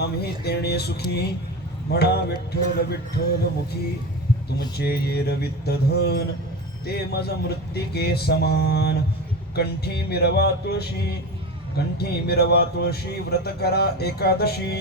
आम्ही तेणे सुखी म्हणा विठ्ठल विठ्ठल मुखी तुमचे येर वित्त धन ते मज मृत्तिके समान कंठी मिरवा तुळशी व्रत करा एकादशी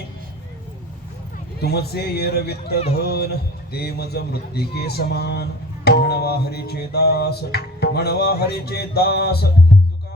तुमचे येर वित्त धन ते मज मृत्तिके समान म्हणवा हरीचे दास तुका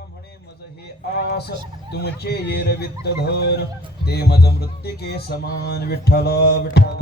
म्हणे मज हे आस तुमचे येर वित्त धन ते मज मृत्तिके समान विठ्ठल विठ्ठल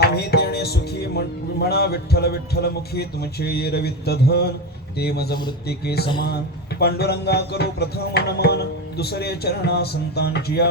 आम्ही तेणे सुखी म्हणा विठ्ठल विठ्ठल मुखी तुमचे येर वित्त धन ते मज मृत्तिके समान पांडुरंगा करू प्रथम नमन दुसरे चरणा संतांचिया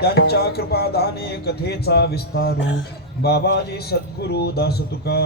त्यांच्या कृपादाने कथेचा विस्तारू बाबाजी सद्गुरु दास तुका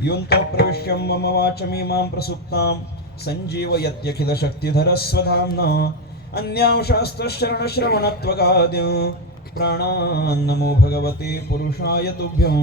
योंत प्रविश्यं मम वाचमी मां प्रसुप्तां संजीवयत्यखिल शक्तिधर स्वधाम्ना अन्यांशास्त्र शरण श्रवणत्वगाद्य प्राणान्नमो भगवते पुरुषाय तुभ्यं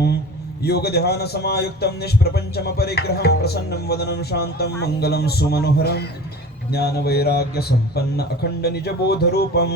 योग ध्यान समायुक्तं निष्प्रपंचम परिग्रहं प्रसन्नं वदनं शान्तं मंगलं सुमनोहरं ज्ञान वैराग्य संपन्न अखंड निज बोध रूपं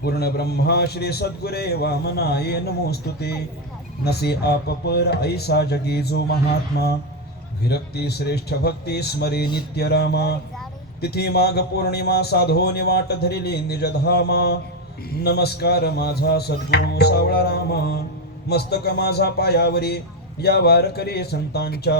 पूर्ण ब्रह्मा श्री सद्गुरे वामनाये नमोस्तुते नसे आप पर ऐसा जगी जो महात्मा विरक्ती श्रेष्ठ भक्ती स्मरे नित्य रामा तिथी माघ पौर्णिमा साधो निवाट धरिले निज धामा नमस्कार माझा सद्गुरु सावळा रामा मस्तक माझा पायावरी या वारकरी संतांच्या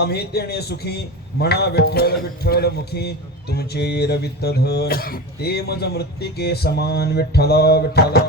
आम्ही तेणे सुखी म्हणा विठ्ठल विठ्ठल मुखी तुमचे येर वित्त धन ते मज मृत्तिके समान विठ्ठला विठ्ठला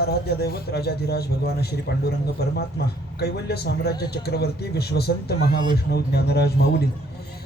आराध्य दैवत राजाधिराज भगवान श्री पांडुरंग परमात्मा कैवल्य साम्राज्य चक्रवर्ती विश्वसंत महावैष्णव ज्ञानराज माऊली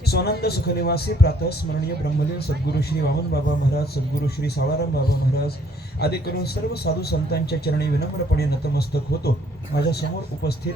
स्वानंद सुखनिवासी प्रातः स्मरणीय ब्रह्मलीन सद्गुरु श्री वामन बाबा महाराज सद्गुरु श्री सावळाराम बाबा महाराज आदी करून सर्व साधू संतांच्या चरणी विनम्रपणे नतमस्तक होतो. माझ्या समोर उपस्थित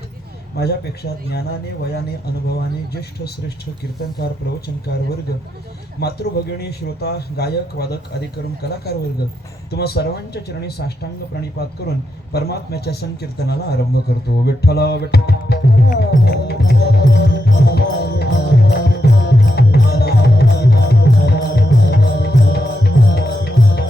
माझ्यापेक्षा ज्ञानाने वयाने अनुभवाने ज्येष्ठ श्रेष्ठ कीर्तनकार प्रवचनकार वर्ग मातृभगिनी श्रोता गायक वादक आदी करून कलाकार वर्ग तुम्हा सर्वांच्या चरणी साष्टांग प्रणिपात करून परमात्म्याच्या संकीर्तनाला आरंभ करतो. विठ्ठल विठ्ठल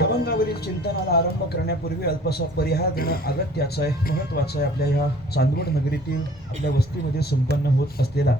अभंगावरील चिंतनाला आरंभ करण्यापूर्वी अल्पसा परिहार देणं अगत्याचं आहे, महत्त्वाचं आहे. आपल्या ह्या चांदवड नगरीतील आपल्या वस्तीमध्ये संपन्न होत असलेला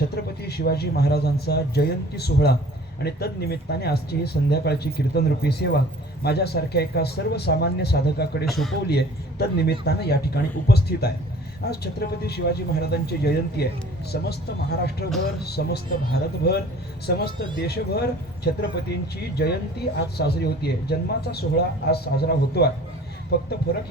छत्रपती शिवाजी महाराजांचा जयंती सोहळा आणि तदनिमित्ताने आजची ही संध्याकाळची कीर्तनरूपी सेवा माझ्यासारख्या एका सर्वसामान्य साधकाकडे सोपवली आहे. तदनिमित्तानं या ठिकाणी उपस्थित आहे. आज छत्रपती शिवाजी महाराजांची जयंती आहे. समस्त महाराष्ट्रभर, समस्त भारतभर, समस्त देशभर छत्रपतींची जयंती आज साजरी होतीये. जन्माचा सोहळा आज साजरा होतो आहे. फक्त फरक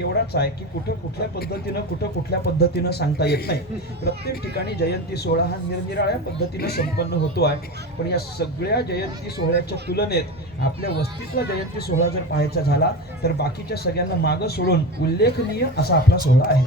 एवढाच आहे की कुठल्या पद्धतीनं सांगता येत नाही. प्रत्येक ठिकाणी जयंती सोहळा हा निरनिराळ्या पद्धतीनं संपन्न होतो आहे. पण या सगळ्या जयंती सोहळ्याच्या तुलनेत आपल्या वस्तीतला जयंती सोहळा जर पाहायचा झाला तर बाकीच्या सगळ्यांना मागं सोडून उल्लेखनीय असा आपला सोहळा आहे.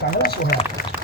चांगला सोहळा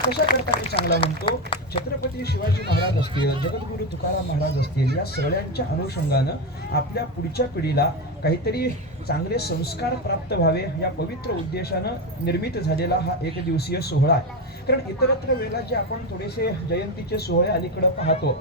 कशा करता मी चांगला म्हणतो, छत्रपती शिवाजी महाराज असतील, जगद्गुरु तुकाराम महाराज असतील, या सगळ्यांच्या अनुषंगानं आपल्या पुढच्या पिढीला काहीतरी चांगले संस्कार प्राप्त व्हावे या पवित्र उद्देशानं निर्मित झालेला हा एक दिवसीय सोहळा आहे. कारण इतरत्र वेळेला जे आपण थोडेसे जयंतीचे सोहळे अलीकडे पाहतो,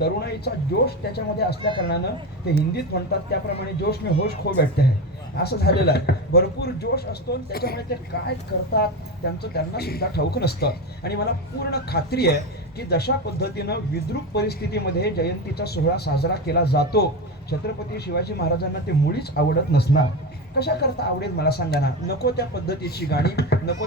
तरुणाईचा जोश त्याच्यामध्ये असल्या कारणानं ते हिंदीत म्हणतात त्याप्रमाणे जोश में होश खो बैठते है असं झालेलं आहे. भरपूर जोश असतो त्याच्यामुळे ते काय करतात त्यांना सुद्धा ठाऊक नसतं. आणि मला पूर्ण खात्री आहे की जशा पद्धतीनं विद्रूप परिस्थितीमध्ये जयंतीचा सोहळा साजरा केला जातो छत्रपती शिवाजी महाराजांना ते मुळीच आवडत नसणार. कशा करता आवडेल मला सांगा ना. नको त्या पद्धतीची गाणी, नको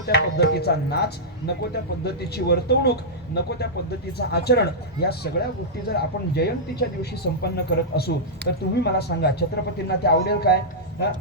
त्या पद्धतीचा नाच, नको त्या पद्धतीची वर्तवणूक, नको त्या पद्धतीचं आचरण, या सगळ्या गोष्टी जर आपण जयंतीच्या दिवशी संपन्न करत असू तर तुम्ही मला सांगा छत्रपतींना ते आवडेल काय?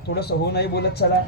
थोडंसं हो नाही बोलत चला,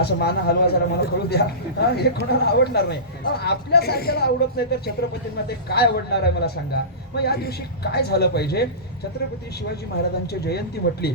असं माना हलवा जरा मला कळू द्या, हे कोणाला आवडणार नाही. आपल्यासारख्याला आवडत नाही तर छत्रपतींना ते काय आवडणार आहे मला सांगा. मग या दिवशी काय झालं पाहिजे? छत्रपती शिवाजी महाराजांची जयंती म्हटली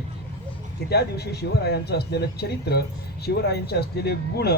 की त्या दिवशी शिवरायांचं असलेलं चरित्र, शिवरायांचे असलेले गुण,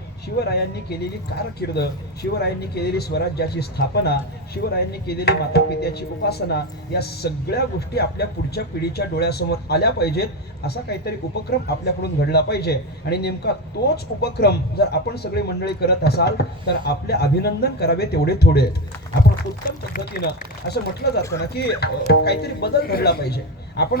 शिवरायांनी केलेली कारकीर्द, शिवरायांनी केलेली स्वराज्याची स्थापना, शिवरायांनी केलेली मातापित्याची उपासना, या सगळ्या गोष्टी आपल्या पुढच्या पिढीच्या डोळ्यासमोर आल्या पाहिजेत. असा काहीतरी उपक्रम आपल्याकडून घडला पाहिजे. आणि नेमका तोच उपक्रम जर आपण सगळी मंडळी करत असाल तर आपले अभिनंदन करावे तेवढे थोडे. आपण उत्तम पद्धतीनं असं म्हटलं जातं ना की काहीतरी बदल घडला पाहिजे. आपण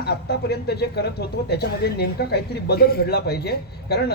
आत्तापर्यंत जे करत होतो त्याच्यामध्ये नेमका काहीतरी बदल घडला पाहिजे. कारण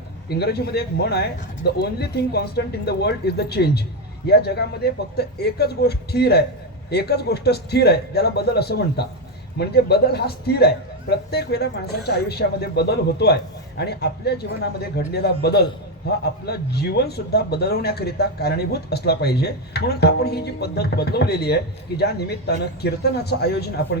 इंग्रजीमध्ये एक म्हण आहे, the only thing constant in the world is the change. या जगामध्ये फक्त एकच गोष्ट स्थिर आहे, एकच गोष्ट स्थिर आहे, ज्याला बदल असं म्हणतात. म्हणजे बदल हा स्थिर आहे. प्रत्येक वेळेला माणसाच्या आयुष्यामध्ये बदल होतो आहे आणि आपल्या जीवनामध्ये घडलेला बदल हा आपलं जीवन सुद्धा बदलवण्याकरिता कारणीभूत असला पाहिजे. म्हणून आपण ही जी पद्धत बदलवलेली आहे की ज्या निमित्तानं कीर्तनाचं आयोजन आपण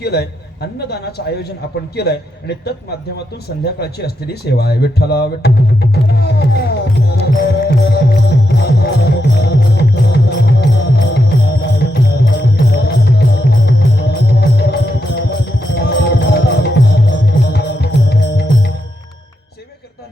केलंय, अन्नदानाचं आयोजन आपण केलंय आणि तत् माध्यमातून संध्याकाळची असलेली सेवा आहे. विठ्ठला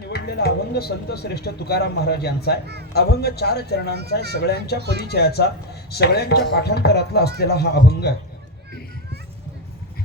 निवडलेला अभंग संत श्रेष्ठ तुकाराम महाराज यांचा आहे. अभंग 4 चरणांचा आहे, सगळ्यांच्या परिचयाचा, सगळ्यांच्या पाठांतरातला असलेला हा अभंग आहे.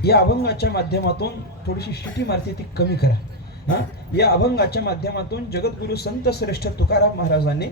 या अभंगाच्या माध्यमातून थोडीशी शिटी मारती ती कमी करा. या अभंगाच्या माध्यमातून जगद्गुरु संत श्रेष्ठ तुकाराम महाराजांनी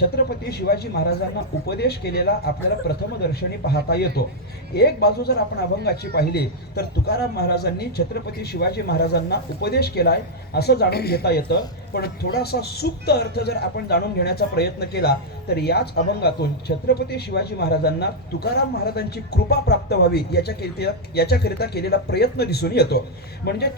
छत्रपती शिवाजी महाराजांना उपदेश केलेला आपल्याला प्रथमदर्शनी पाहता येतो. एक बाजू जर आपण अभंगाची पाहिली तर तुकाराम महाराजांनी छत्रपती शिवाजी महाराजांना उपदेश केलाय असं जाणून घेता येतं. पण थोडासा सुप्त अर्थ जर आपण जाणून घेण्याचा प्रयत्न केला तर याच अभंगातून छत्रपती शिवाजी महाराजांना तुकाराम महाराजांची कृपा प्राप्त व्हावी याच्याकरिता केलेला प्रयत्न दिसून येतो. म्हणजे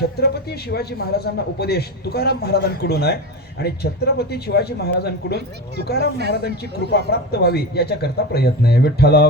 छत्रपती शिवाजी महाराजांना उपदेश तुकाराम महाराजांकडून आहे आणि छत्रपती शिवाजी महाराजांकडून तुकाराम महाराजांची कृपा प्राप्त व्हावी याच्याकरता प्रयत्न आहे. विठ्ठला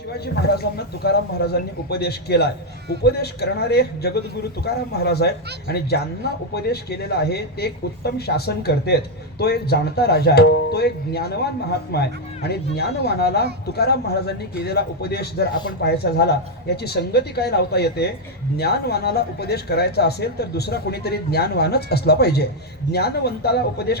शिवाजी महाराजांना तुकाराम महाराजांनी उपदेश केलाय. उपदेश करणारे जगद्गुरु तुकाराम महाराज आहेत आणि ज्यांना उपदेश केलेला आहे ते एक उत्तम शासन करतेत. तो एक जाणता राजा आहे, तो एक ज्ञानवान महात्मा आहे आणि ज्ञानवानाला तुकाराम महाराजांनी केलेला उपदेश जर आपण पाहायचा झाला याची संगती काय लावता येते. ज्ञानवानाला उपदेश करायचा असेल तर दुसरा कोणीतरी ज्ञानवानच असला पाहिजे. ज्ञानवंताला उपदेश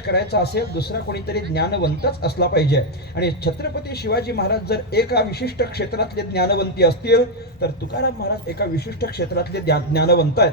करायचा असेल दुसरा कोणीतरी ज्ञानवंतच असला पाहिजे. आणि छत्रपती शिवाजी महाराज जर एका विशिष्ट क्षेत्रातले ज्ञानवंती असतील तर तुकाराम महाराज एका विशिष्ट क्षेत्रातले ज्ञानवंत आहेत.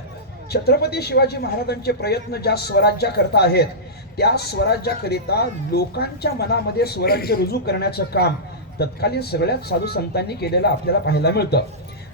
छत्रपती शिवाजी महाराजांचे प्रयत्न ज्या स्वराज्याकरता आहेत त्या स्वराज्याकरिता लोकांच्या मनामध्ये स्वराज्य रुजू करण्याचं काम तत्कालीन सगळ्याच साधू संतांनी केलेलं आपल्याला पाहायला मिळतं.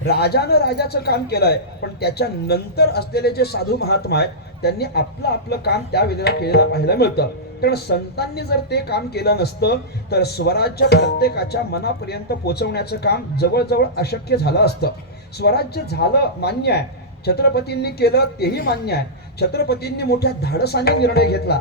राजानं राजाचं काम केलंय पण त्याच्या नंतर असलेले जे साधू महात्मा आहेत त्यांनी आपलं काम त्यावेळेला केलेलं पाहायला मिळतं. कारण संतांनी जर ते काम केलं नसतं तर स्वराज्य प्रत्येकाच्या मनापर्यंत पोहोचवण्याचं काम जवळजवळ अशक्य झालं असतं. स्वराज्य झालं मान्य आहे, छत्रपतींनी केलं तेही मान्य आहे. छत्रपतींनी मोठ्या धाडसाने निर्णय घेतला.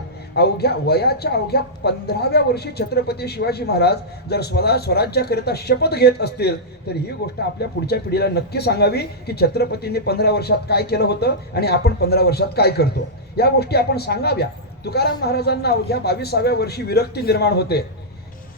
वयाच्या अवघ्या 15व्या वर्षी छत्रपती शिवाजी महाराज जर स्वराज्याकरिता शपथ घेत असतील तर ही गोष्ट आपल्या पुढच्या पिढीला नक्की सांगावी की छत्रपतींनी 15 वर्षात काय केलं होतं आणि आपण 15 वर्षात काय करतो. या गोष्टी आपण सांगाव्या. तुकाराम महाराजांना अवघ्या 22व्या वर्षी विरक्ती निर्माण होते.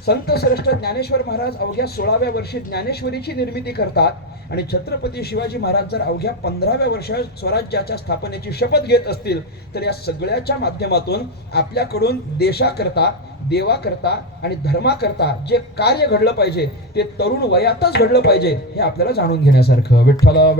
संत श्रेष्ठ ज्ञानेश्वर महाराज अवघ्या 16व्या वर्षी ज्ञानेश्वरीची निर्मिती करतात आणि छत्रपती शिवाजी महाराज जर अवघ्या 15व्या वर्षात स्वराज्याच्या स्थापनेची शपथ घेत असतील तर या सगळ्याच्या माध्यमातून आपल्याकडून देशाकरता, देवाकरता आणि धर्माकरता जे कार्य घडलं पाहिजे ते तरुण वयातच घडलं पाहिजे हे आपल्याला जाणून घेण्यासारखं. विठ्ठला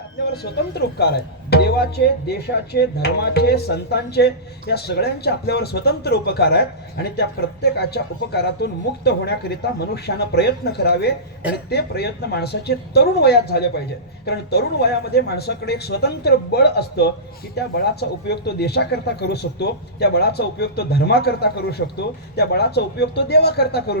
स्वतंत्र उपकार उपकार आहेत. देवाचे, देशाचे, धर्माचे, संतांचे, या सगळ्यांचे आपल्यावर स्वतंत्र उपकार आहेत आणि त्या प्रत्येकाच्या उपकारातून मुक्त होण्याकरिता मनुष्यानं प्रयत्न करावे आणि ते प्रयत्न माणसाचे तरुण वयात झाले पाहिजे. कारण तरुण वयामध्ये माणसाकडे एक स्वतंत्र बळ असतं की त्या बळाचा उपयोग तो देशाकरता करू शकतो, त्या बळाचा उपयोग तो धर्माकरता करू शकतो, त्या बळाचा उपयोग तो देवाकरता करू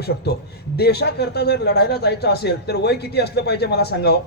शकतो. देशाकरता जर लढायला जायचं असेल तर वय किती असलं पाहिजे मला सांगावं?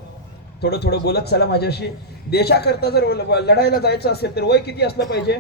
थोडं थोडं बोलत चला माझ्याशी. देशाकरता जर लढायला जायचं असेल तर वय किती असलं पाहिजे?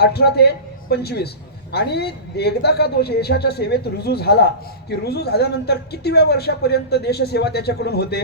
18 ते 25. आणि एकदा का तो देशाच्या सेवेत रुजू झाला की रुजू झाल्यानंतर कितव्या वर्षापर्यंत देशसेवा त्याच्याकडून होते?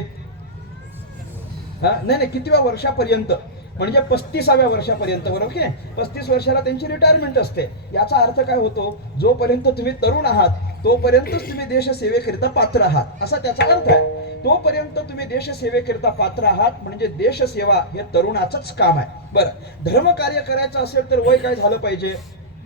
नाही, कितव्या वर्षापर्यंत? म्हणजे 35व्या वर्षापर्यंत, बरोबर की? 35 वर्षाला त्यांची रिटायरमेंट असते. याचा अर्थ काय होतो? जोपर्यंत तुम्ही तरुण आहात तोपर्यंतच तुम्ही देशसेवेकरिता पात्र आहात, असा त्याचा अर्थ आहे. तोपर्यंत तुम्ही देशसेवेकरिता पात्र आहात म्हणजे देशसेवा हे तरुणाचंच काम आहे. बरं, धर्मकार्य करायचं असेल तर वय काय झालं पाहिजे?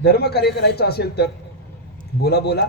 धर्मकार्य करायचं असेल तर बोला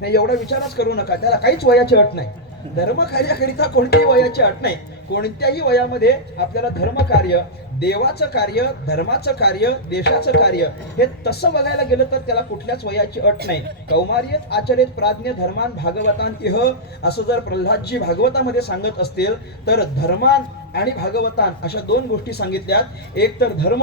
नाही, एवढा विचारच करू नका, त्याला काहीच वयाची अट नाही. धर्मकार्याकरिता कोणत्याही वयाची अट नाही. कोणत्याही वयामध्ये आपल्याला धर्मकार्य, देवाचं कार्य, धर्माचं कार्य, देशाचं कार्य हे तसं बघायला गेलं तर त्याला कुठल्याच वयाची अट नाही. कौमार्यत आचरेत प्राज्ञ धर्मान भागवतान इह, असं जर प्रल्हादजी भागवतामध्ये सांगत असतील तर धर्मान आणि भागवतान अशा दोन गोष्टी सांगितल्यात. एक तर धर्म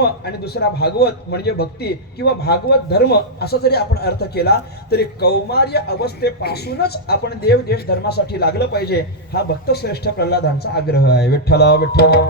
आणि दुसरा भागवत म्हणजे भक्ती किंवा भागवत धर्म असा जरी आपण अर्थ केला तरी कौमार्य अवस्थेपासूनच आपण देव देश धर्मासाठी लागलं पाहिजे, हा भक्तश्रेष्ठ प्रल्हादांचा आग्रह आहे. विठ्ठला विठ्ठला.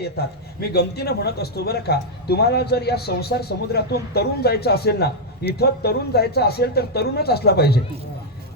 येतात. मी गमतीनं म्हणत असतो बरं का, तुम्हाला जर या संसार समुद्रातून तरुण जायचं असेल ना, इथं तरुण जायचं असेल तर तरुणच असला पाहिजे.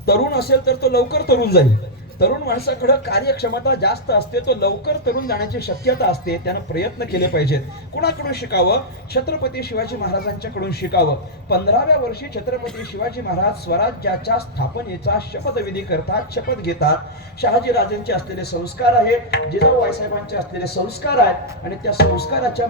तरुण असेल तर तो लवकर तरुण जाईल. तरुण माणसाकडे कार्यक्षमता जास्त असते, तो लवकर तरुण जाण्याची शक्यता असते. त्यानं प्रयत्न केले पाहिजेत. कुणाकडून शिकावं? छत्रपती शिवाजी महाराजांच्याकडून शिकावं. 15व्या वर्षी छत्रपती शिवाजी महाराज स्वराज्याच्या स्थापनेचा शपथविधी करतात, शपथ घेतात. शहाजी राजांचे असलेले संस्कार आहेत, जिजाऊ बाईसाहेबांचे असलेले संस्कार आहेत आणि त्या संस्काराच्या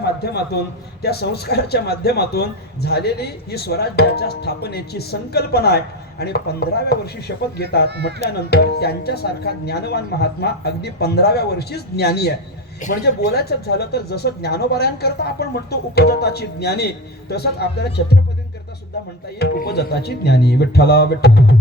माध्यमातून झालेली ही स्वराज्याच्या स्थापनेची संकल्पना आहे. आणि 15व्या वर्षी शपथ घेतात म्हटल्यानंतर त्यांच्यासारखा ज्ञानवान महात्मा अगदी 15व्या वर्षीच ज्ञानी आहे. म्हणजे बोलायचं झालं तर जसं ज्ञानोबारायांकरता आपण म्हणतो उपजताची ज्ञानी, तसंच आपल्याला छत्रपतींकरता सुद्धा म्हणता येईल उपजताची ज्ञानी. विठ्ठला विठ्ठला.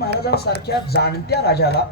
महाराजांसारख्या जाणत्या राजाला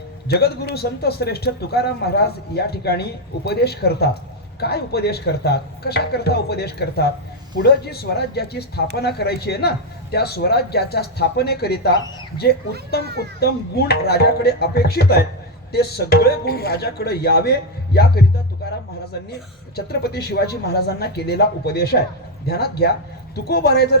जगद्गुरु संत श्रेष्ठ तुकाराम महाराज या ठिकाणी उपदेश करतात. काय उपदेश करतात? कशा करता उपदेश करतात? पुढे जी स्वराज्याची स्थापना करायची आहे ना, त्या स्वराज्याच्या स्थापनेकरिता जे उत्तम गुण राजाकडे अपेक्षित आहेत ते सगळे गुण राजाकडे यावे याकरिता तुकाराम महाराजांनी छत्रपती शिवाजी महाराजांना केलेला उपदेश आहे. ध्यानात घ्या, तुकोबाराय जर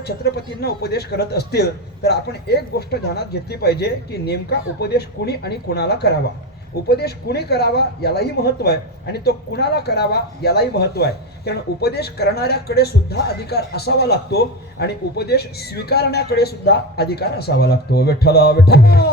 छत्रपतींना उपदेश करत असतील तर आपण एक गोष्ट ध्यानात घेतली पाहिजे की नेमका उपदेश कुणी आणि कुणाला करावा. उपदेश कुणी करावा यालाही महत्व आहे आणि तो कुणाला करावा यालाही महत्व आहे. कारण उपदेश करणाऱ्याकडे सुद्धा अधिकार असावा लागतो आणि उपदेश स्वीकारण्याकडे सुद्धा अधिकार असावा लागतो. विठ्ठला विठ्ठला.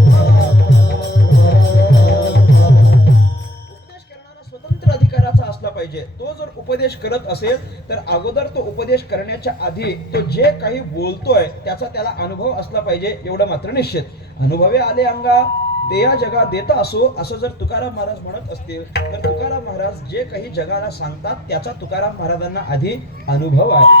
तो जर उपदेश करत असेल तर अगोदर तो उपदेश करण्याच्या आधी तो जे काही बोलतोय त्याचा त्याला अनुभव असला पाहिजे, एवढं मात्र निश्चित. अनुभवे आले अंगा ते या जगा देता असो, असं जर तुकाराम महाराज म्हणत असतील तर तुकाराम महाराज जे काही जगाला सांगतात त्याचा तुकाराम महाराजांना आधी अनुभव आहे.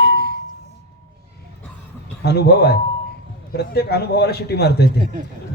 प्रत्येक अनुभवाला शिटी मारता येते.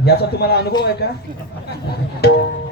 याचा तुम्हाला अनुभव आहे का?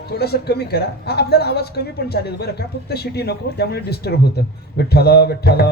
थोडस कमी करा. आपल्याला आवाज कमी पण चालेल बरं का, फक्त शिटी नको, त्यामुळे डिस्टर्ब होतं. विठ्ठला विठ्ठला.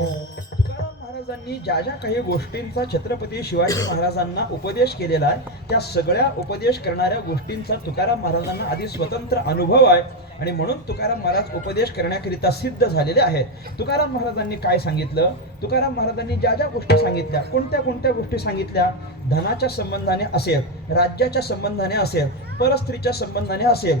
तुकाराम महाराजांनी ज्या ज्या काही गोष्टींचा छत्रपती शिवाजी महाराजांना उपदेश केलेला आहे त्या सगळ्या उपदेश करणाऱ्या गोष्टींचा तुकाराम महाराजांना आधी स्वतंत्र अनुभव आहे आणि म्हणून तुकाराम महाराज उपदेश करण्याकरिता सिद्ध झालेले आहेत. तुकाराम महाराजांनी काय सांगितलं? तुकाराम महाराजांनी ज्या ज्या गोष्टी सांगितल्या, कोणत्या कोणत्या गोष्टी सांगितल्या? धनाच्या संबंधाने असेल, राज्याच्या संबंधाने असेल, परस्त्रीच्या संबंधाने असेल,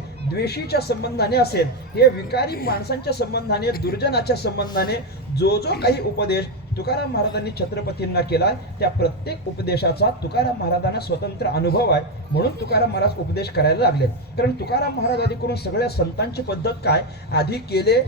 द्वेषीच्या संबंधाने असेल, हे विकारी माणसांच्या संबंधाने, दुर्जनाच्या संबंधाने जो जो काही उपदेश तुकाराम महाराजांनी छत्रपतींना केला त्या प्रत्येक उपदेशाचा तुकाराम महाराजांना स्वतंत्र अनुभव आहे. म्हणून तुकाराम महाराज उपदेश करायला लागले. कारण तुकाराम महाराज आधी करून सगळ्या संतांची पद्धत काय? आधी केले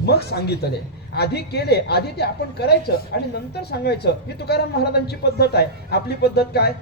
मग सांगितले. आधी केले, आधी ते आपण करायचं आणि नंतर सांगायचं, ही तुकाराम महाराजांची पद्धत आहे. आपली पद्धत काय?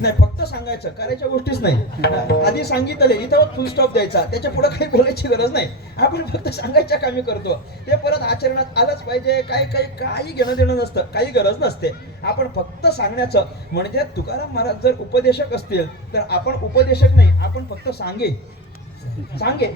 नाही, फक्त सांगायचं, करायच्या गोष्टीच नाही. आधी सांगितले, इथं फुल स्टॉप द्यायचा, त्याच्या पुढे काही बोलायची गरज नाही. आपण फक्त सांगायच्या कामी करतो, ते परत आचरणात आलंच पाहिजे. काही घेणं देणं नसतं, काही गरज नसते. आपण फक्त सांगण्याचं. म्हणजे तुकाराम महाराज जर उपदेशक असतील तर आपण उपदेशक नाही, आपण फक्त सांगे.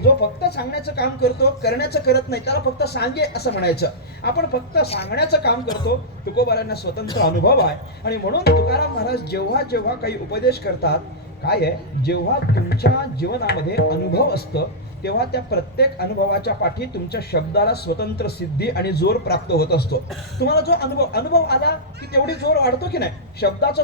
जो फक्त सांगण्याचं काम करतो, करण्याचं करत नाही, त्याला फक्त सांगे असं म्हणायचं. आपण फक्त सांगण्याचं काम करतो. तुकोबारांना स्वतंत्र अनुभव आहे आणि म्हणून तुकाराम महाराज जेव्हा जेव्हा काही उपदेश करतात, काय आहे, जेव्हा तुमच्या जीवनामध्ये अनुभव असतं तेव्हा त्या प्रत्येक अनुभवाच्या पाठी तुमच्या शब्दाला स्वतंत्र सिद्धी आणि जोर प्राप्त होत असतो. तुम्हाला जो अनुभव आला की तेवढी जोर वाढतो की नाही? शब्दाचं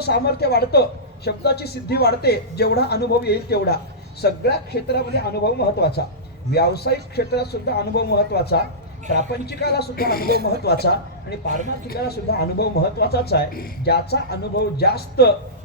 सामर्थ्य वाढतं, शब्दाची सिद्धी वाढते. जेवढा अनुभव येईल तेवढा. सगळ्या क्षेत्रामध्ये अनुभव महत्वाचा. व्यावसायिक क्षेत्रात सुद्धा अनुभव महत्वाचा, प्रापंचिकाला सुद्धा अनुभव महत्वाचा आणि पारमार्थिकाला सुद्धा अनुभव महत्वाचाच आहे. ज्याचा अनुभव जास्त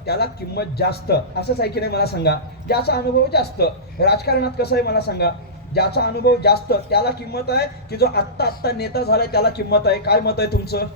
त्याला किंमत जास्त, असंच आहे की नाही? मला सांगा, ज्याचा अनुभव जास्त. राजकारणात कसं आहे मला सांगा? ज्याचा अनुभव जास्त त्याला किंमत आहे की जो आत्ता नेता झालाय त्याला किंमत आहे? काय मत आहे तुमचं?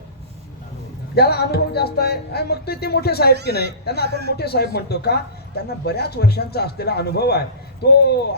ज्याला अनुभव जास्त आहे, मग ते मोठे साहेब की नाही, त्यांना आपण मोठे साहेब म्हणतो का? त्यांना बऱ्याच वर्षांचा असलेला अनुभव आहे, तो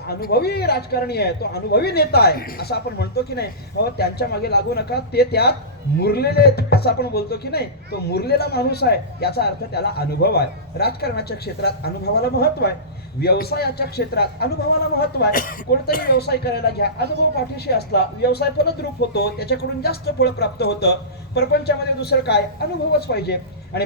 अनुभवी राजकारणी आहे, तो अनुभवी नेता आहे असं आपण म्हणतो की नाही? हो, त्यांच्या मागे लागू नका, ते त्यात मुरलेले असं आपण बोलतो की नाही? तो मुरलेला माणूस आहे, याचा अर्थ त्याला अनुभव आहे. राजकारणाच्या क्षेत्रात अनुभवाला महत्व आहे, व्यवसायाच्या क्षेत्रात अनुभवाला महत्व आहे. कोणताही व्यवसाय करायला घ्या, अनुभव पाठीशी असला व्यवसाय फलद्रूप होतो, त्याच्याकडून जास्त फळ प्राप्त होतं. प्रपंचामध्ये दुसरं काय? अनुभवच पाहिजे. आणि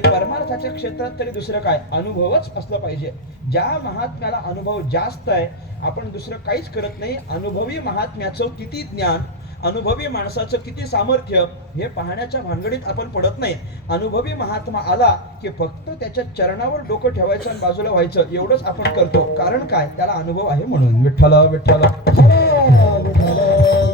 परमार्थाच्या क्षेत्रात तरी दुसरं काय? अनुभवच असलं पाहिजे. ज्या महात्म्याला अनुभव जास्त आहे, आपण दुसरं काहीच करत नाही. अनुभवी महात्म्याचं किती ज्ञान, अनुभवी माणसाचं किती सामर्थ्य हे पाहण्याच्या भानगडीत आपण पडत नाही. अनुभवी महात्मा आला की फक्त त्याच्या चरणावर डोकं ठेवायचं आणि बाजूला व्हायचं, एवढंच आपण करतो. कारण काय? त्याला अनुभव आहे म्हणून. विठ्ठल विठ्ठल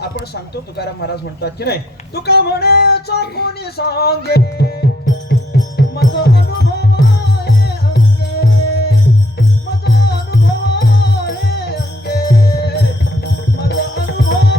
आपण सांगतो. तुकाराम महाराज म्हणतात की नाही, तुका म्हणायचा कोणी सांगे मज अनुभव आहे अंगे, मज अनुभव आहे अंगे, मज अनुभव आहे अंगे.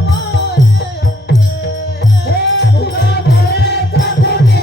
तुका म्हणायचा कोणी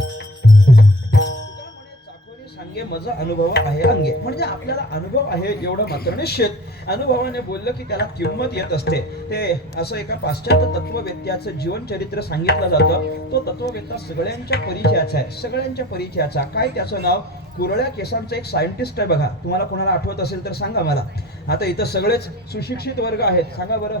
सांगे मज अनुभव आहे अंगे, मज अनुभव आहे अंगे, माझा अनुभव आहे अंगे. म्हणजे आपल्याला अनुभव आहे एवढं मात्र निश्चित. अनुभवाने बोललं की त्याला किंमत येत असते. ते असं एका पाश्चात्य तत्ववेत्याचं जीवन चरित्र सांगितलं जातं. तो तत्ववेत्ता सगळ्यांच्या परिचयाचा आहे, सगळ्यांच्या परिचयाचा. काय त्याचं नाव? कुरळ्या केसांचा एक सायंटिस्ट आहे बघा. तुम्हाला कोणाला आठवत असेल तर सांगा मला. आता इथं सगळेच सुशिक्षित वर्ग आहेत, सांगा बरं.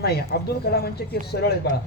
नाही, अब्दुल कलामांचे केस सरळ आहे बाळा.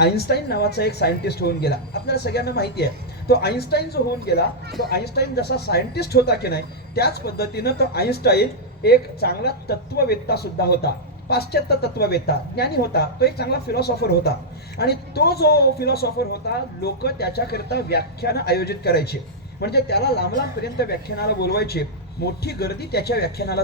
आईन्स्टाईन नावाचा एक सायंटिस्ट होऊन गेला, आपल्याला सगळ्यांना माहिती आहे. तो आईन्स्टाईन जो होऊन गेला, तो आईन्स्टाईन जसा सायंटिस्ट होता की नाही, त्याच पद्धतीनं तो आईन्स्टाईन एक चांगला तत्ववेत्ता सुद्धा होता. पाश्चात्य तत्ववेत्ता, ज्ञानी होता. तो एक चांगला फिलॉसॉफर होता. आणि तो जो फिलॉसॉफर होता, लोक त्याच्याकरिता व्याख्यानं आयोजित करायचे. म्हणजे त्याला लांब लांबपर्यंत व्याख्यानाला बोलवायचे, मोठी गर्दी त्याच्या व्याख्यानाला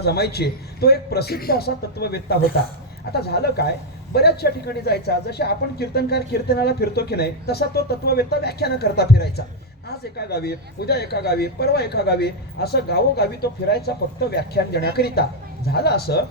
जमायची. तो एक प्रसिद्ध असा तत्ववेत्ता होता. आता झालं काय, बऱ्याचशा ठिकाणी जायचा. जसे आपण कीर्तनकार कीर्तनाला फिरतो की नाही, तसा तो तत्ववेत्ता व्याख्यानं करता फिरायचा. आज एका गावी, उद्या एका गावी, परवा एका गावी, असं गावोगावी तो फिरायचा फक्त व्याख्यान देण्याकरिता. झालं असं,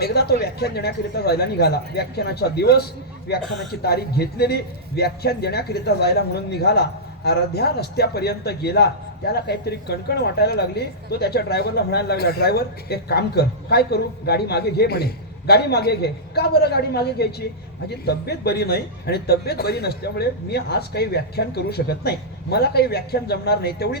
एकदा तो व्याख्यान देण्याकरिता जायला निघाला. व्याख्यानाचा दिवस व्याख्यानाची तारीख घेतलेली, व्याख्यान देण्याकरिता जायला म्हणून निघाला. अर्ध्या रस्त्यापर्यंत गेला, त्याला काहीतरी कणकण वाटायला लागली. तो त्याच्या ड्रायव्हरला म्हणायला लागला, ड्रायव्हर एक काम कर. काय करू? गाडी मागे घे म्हणे. गाडी मागे घे. का बरं गाडी मागे घ्यायची? माझी तब्येत बरी नाही आणि तब्येत बरी नसल्यामुळे मी आज काही व्याख्यान करू शकत नाही, मला काही व्याख्यान जमणार नाही, तेवढी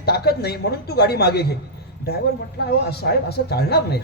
ताकद नाही, म्हणून तू गाडी मागे घे. ड्रायव्हर म्हटला, अहो साहेब असं चालणार नाही,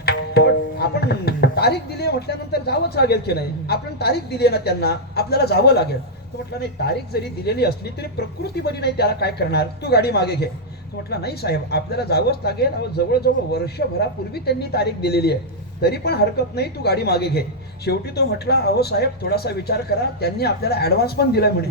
आपण तारीख दिली म्हटल्यानंतर जावंच लागेल की नाही? आपण तारीख दिली आहे ना त्यांना, आपल्याला जावं लागेल. तो म्हटला, नाही, तारीख जरी दिलेली असली तरी प्रकृती बरी नाही, त्याला काय करणार, तू गाडी मागे घे. तो म्हटला, नाही साहेब आपल्याला जावंच लागेल. अहो जवळजवळ वर्षभरापूर्वी त्यांनी तारीख दिलेली आहे, तरी पण हरकत नाही, तू गाडी मागे घे. शेवटी तो म्हटला, अहो साहेब थोडासा विचार करा, त्यांनी आपल्याला ऍडव्हान्स पण दिलाय म्हणे.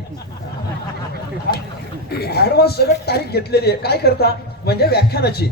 ऍडव्हान्स सगळं तारीख घेतलेली आहे. काय करता? म्हणजे व्याख्यानाची.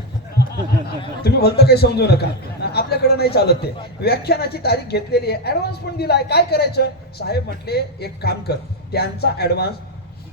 तुम्ही भलतं काही समजू नका, आपल्याकडे नाही चालत ते. व्याख्यानाची तारीख घेतलेली आहे, ऍडव्हान्स पण दिलाय, काय करायचं? साहेब म्हटले, एक काम कर, त्यांचा ऍडव्हान्स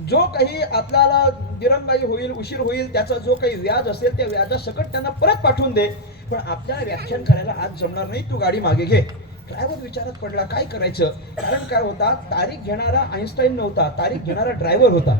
जो काही आपल्याला दिरंगाई होईल, उशीर होईल, त्याचा जो काही व्याज असेल त्या व्याजासकट त्यांना परत पाठवून दे, पण आपल्याला व्याख्यान करायला आज जमणार नाही, तू गाडी मागे घे. ड्रायव्हर विचारात पडला, काय करायचं? कारण काय होता, तारीख घेणारा आईन्स्टाईन नव्हता, तारीख घेणारा ड्रायव्हर होता.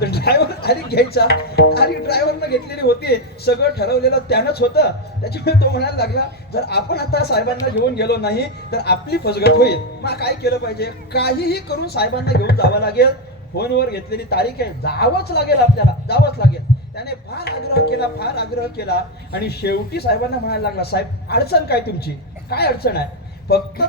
ड्रायव्हर तारीख घ्यायचा, तारीख ड्रायव्हरनं घेतलेली होती, सगळं ठरवलेलं त्यानंच होतं. त्याच्यामुळे तो म्हणायला लागला, जर आपण आता साहेबांना घेऊन गेलो नाही तर आपली फसगत होईल. मग काय केलं पाहिजे? काहीही करून साहेबांना घेऊन जावं लागेल. फोनवर घेतलेली तारीख आहे, जावंच लागेल, आपल्याला जावंच लागेल. त्याने फार आग्रह केला आणि शेवटी साहेबांना म्हणायला लागला, साहेब अडचण काय तुमची? काय अडचण आहे? फक्त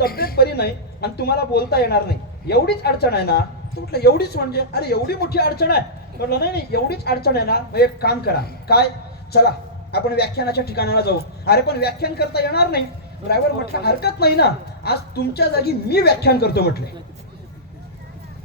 तब्येत बरी नाही आणि तुम्हाला बोलता येणार नाही, एवढीच अडचण आहे ना? म्हटलं एवढीच म्हणजे? अरे एवढी मोठी अडचण आहे? म्हटलं नाही एवढीच अडचण आहे ना. मग एक काम करा. काय? चला आपण व्याख्यानाच्या ठिकाणाला जाऊ. अरे पण व्याख्यान करता येणार नाही. ड्रायव्हर म्हटलं हरकत नाही ना, आज तुमच्या जागी मी व्याख्यान करतो. म्हटले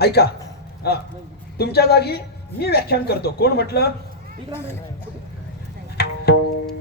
ऐका, तुमच्या जागी मी व्याख्यान करतो. कोण? म्हटलं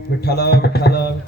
विठ्ठल विठ्ठल.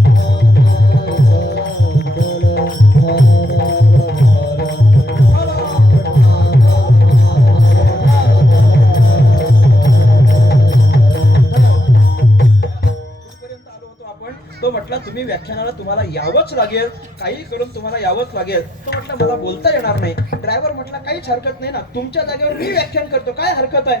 तो म्हटला तुम्ही व्याख्यानाला तुम्हाला यावंच लागेल, काही करून तुम्हाला यावंच लागेल. तो म्हटला मला बोलता येणार नाही. ड्रायव्हर म्हटला काहीच हरकत नाही ना, तुमच्या जागेवर मी व्याख्यान करतो, काय हरकत आहे?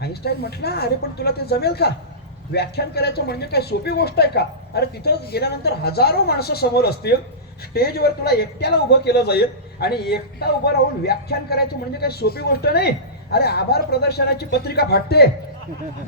आईन्स्टाईन म्हटला, अरे पण तुला ते जमेल का? व्याख्यान करायचं म्हणजे काय सोपी गोष्ट आहे का? अरे तिथं गेल्यानंतर हजारो माणसं समोर असतील, स्टेजवर तुला एकट्याला उभं केलं जाईल आणि एकटा उभं राहून व्याख्यान करायचं म्हणजे काय सोपी गोष्ट नाही. अरे आभार प्रदर्शनाची पत्रिका फाटते,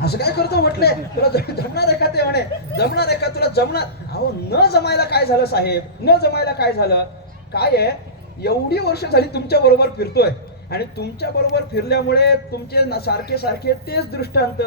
असं काय करतो? म्हटले तुला जमणार आहे का? ते म्हणे जमणार आहे का? तुला जमणार? अहो न जमायला काय झालं साहेब? न जमायला काय झालं? काय आहे, एवढी वर्ष झाली तुमच्या बरोबर फिरतोय आणि तुमच्या बरोबर फिरल्यामुळे तुमचे सारखे सारखे तेच दृष्टांत,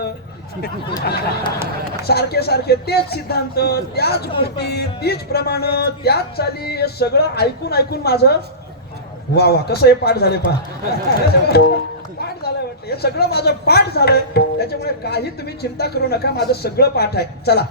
सारखे सारखे तेच सिद्धांत, त्याच गोष्टी, तीच प्रमाण, त्याच चाली, हे सगळं ऐकून ऐकून माझं वा वा कसं हे पाठ झाले पहा. पाठ झालंय वाटतं, हे सगळं माझं पाठ झालंय, त्याच्यामुळे काही तुम्ही चिंता करू नका, माझं सगळं पाठ आहे, चला.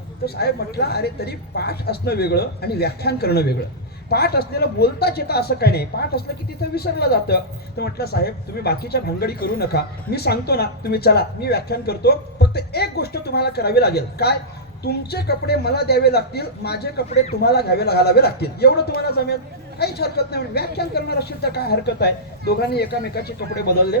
तो साहेब म्हटला, अरे तरी पाठ असणं वेगळं आणि व्याख्यान करणं वेगळं. पाठ असलेलं बोलताच येतं असं काही नाही, पाठ असलं की तिथं विसरलं जातं. तर म्हटलं साहेब तुम्ही बाकीच्या भानगडी करू नका, मी सांगतो ना, तुम्ही चला, मी व्याख्यान करतो. फक्त एक गोष्ट तुम्हाला करावी लागेल. काय? तुमचे कपडे मला द्यावे लागतील, माझे कपडे तुम्हाला घालावे लागतील, एवढं तुम्हाला जमेल? काहीच हरकत नाही. व्याख्यान करणार असेल तर काय हरकत आहे? दोघांनी एकामेकाचे कपडे बदलले.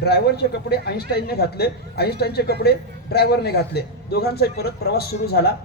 ड्रायव्हरचे कपडे आईन्स्टाईनने घातले, आईन्स्टाईनचे कपडे ड्रायव्हरने घातले. दोघांचा परत प्रवास सुरू झाला.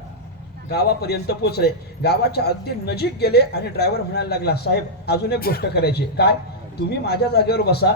गावापर्यंत पोहोचले. गावाच्या अगदी नजीक गेले आणि ड्रायव्हर म्हणायला लागला, साहेब अजून एक गोष्ट करायची. काय? तुम्ही माझ्या जागेवर बसा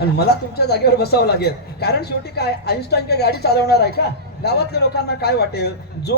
आणि मला तुमच्या जागेवर बसावं लागेल. कारण शेवटी काय, आईन्स्टाईन काय गाडी चालवणार आहे का? गावातल्या लोकांना काय वाटेल, जो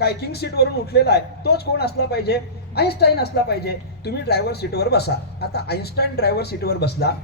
काय किंग सीट वरून उठलेला आहे तोच कोण असला पाहिजे? आईन्स्टाईन असला पाहिजे. तुम्ही ड्रायव्हर सीटवर बसा. आता आईन्स्टाईन ड्रायव्हर सीटवर बसला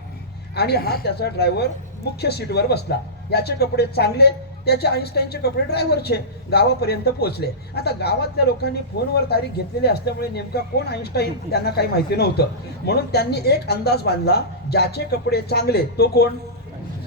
आणि हा त्याचा ड्रायव्हर मुख्य सीटवर बसला. याचे कपडे चांगले, त्याचे आईन्स्टाईनचे कपडे ड्रायव्हरचे. गावापर्यंत पोहोचले. आता गावातल्या लोकांनी फोनवर तारीख घेतलेली असल्यामुळे नेमका कोण आईन्स्टाईन त्यांना काही माहिती नव्हतं, म्हणून त्यांनी एक अंदाज बांधला, ज्याचे कपडे चांगले तो कोण?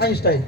आईन्स्टाईन.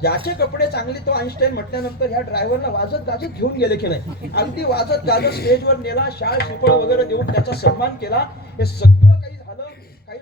ज्याचे कपडे चांगले तो आईन्स्टाईन म्हटल्यानंतर ह्या ड्रायव्हरला वाजत गाजत घेऊन गेले की नाही? अगदी वाजत गाजत स्टेजवर नेला, शाळ शिपळ वगैरे देऊन त्याचा सन्मान केला. हे सगळं काही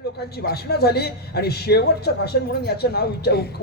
लोकांची भाषणं झाली आणि शेवटचं भाषण म्हणून याचं नाव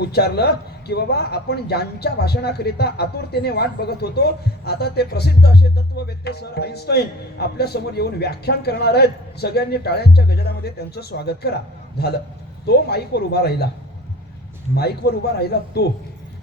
उच्चारलं की बाबा आपण ज्यांच्या भाषणाकरिता आतुरतेने वाट बघत होतो, आता ते प्रसिद्ध असे तत्ववेत्ते सर आईन्स्टाईन आपल्या समोर येऊन व्याख्यान करणार आहेत. सगळ्यांनी टाळ्यांच्या गजरामध्ये त्यांचं स्वागत करा. झालं. तो माईकवर उभा राहिला तो,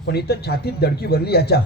पण इथं छातीत दडकी भरली याच्या.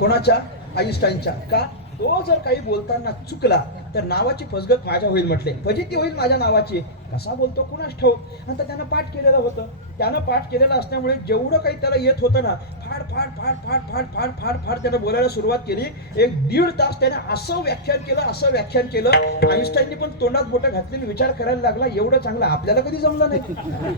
कोणाच्या? आईन्स्टाईनच्या. का? तो जर काही बोलताना चुकला तर नावाची फसगत माझ्या होईल म्हटले, फजिती होईल माझ्या नावाची. कसा बोलतो कुणास ठाऊक. आणि त्यानं पाठ केलेलं होतं. त्यानं पाठ केलेलं असल्यामुळे जेवढं काही त्याला येत होतं ना, फाड फाड फाड फाड फाड फाड फाड फाड त्यानं बोलायला सुरुवात केली. 1-1.5 तास त्याने असं व्याख्यान केलं. आईन्स्टाईननी पण तोंडात बोटं घातलेली विचार करायला लागला, एवढं चांगलं आपल्याला कधी जमलं नाही.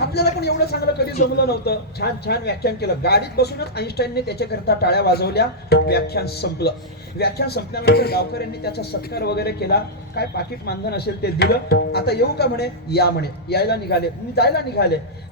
आपल्याला पण एवढं चांगलं कधी जमलं नव्हतं. छान छान व्याख्यान केलं. गाडीत बसूनच आईन्स्टाईनने त्याच्याकरता टाळ्या वाजवल्या. व्याख्यान संपलं. व्याख्यान संपल्यानंतर गावकऱ्यांनी त्याचा सत्कार वगैरे केला. काय पाकिट मानधन असेल ते दिलं. आता येऊ का म्हणे? या म्हणे.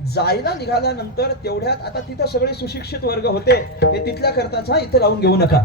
जायला निघाल्यानंतर तेवढ्यात आता तिथं सगळे सुशिक्षित वर्ग होते. हे तिथल्या करताच इथं लावून घेऊ नका.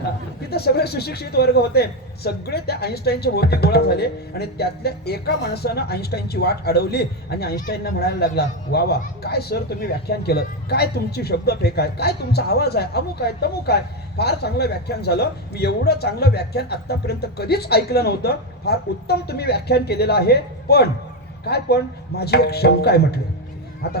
तिथं सगळे सुशिक्षित वर्ग होते. सगळे त्या आईन्स्टाईनच्या भोवती गोळा झाले आणि त्यातल्या एका माणसानं आईन्स्टाईनची वाट अडवली आणि आईन्स्टाईनला म्हणायला लागला, वा वा, काय सर तुम्ही व्याख्यान केलं, काय तुमची शब्दफेक आहे, काय तुमचा आवाज आहे, अमुक आहे तमुक आहे, फार चांगलं व्याख्यान झालं. मी एवढं चांगलं व्याख्यान आतापर्यंत कधीच ऐकलं नव्हतं. फार उत्तम तुम्ही व्याख्यान केलेलं आहे. पण माझी एक शंका आहे म्हटलं. आता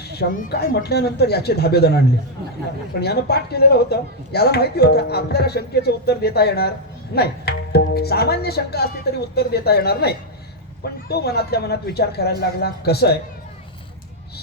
शंका आहे म्हटल्यानंतर याचे धाबेदन आणले. पण यानं पाठ केलेलं होतं. याला माहिती होतं आपल्याला शंकेचं उत्तर देता येणार नाही. सामान्य शंका असली तरी उत्तर देता येणार नाही. पण तो मनातल्या मनात विचार करायला लागला, कसं आहे,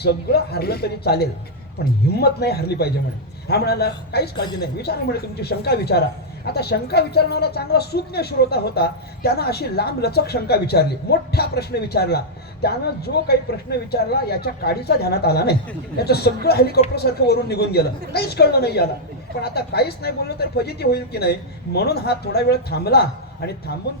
सगळं हरलं तरी चालेल पण हिंमत नाही हरली पाहिजे म्हणे. हा म्हणाला, काहीच काळजी नाही, विचारा म्हणे, तुमची शंका विचारा. आता शंका विचारणारा चांगला सुज्ञ श्रोता होता. त्यानं अशी लांब लचक शंका विचारली. मोठा प्रश्न विचारला. त्यानं जो काही प्रश्न विचारला याच्या काडीचा ध्यानात आला नाही. याचं सगळं हेलिकॉप्टर सारखं वरून निघून गेलं. काहीच कळलं नाही याला. पण आता काहीच नाही बोललं तर फजिती होईल की नाही, म्हणून हा थोडा वेळ थांबला आणि थांबून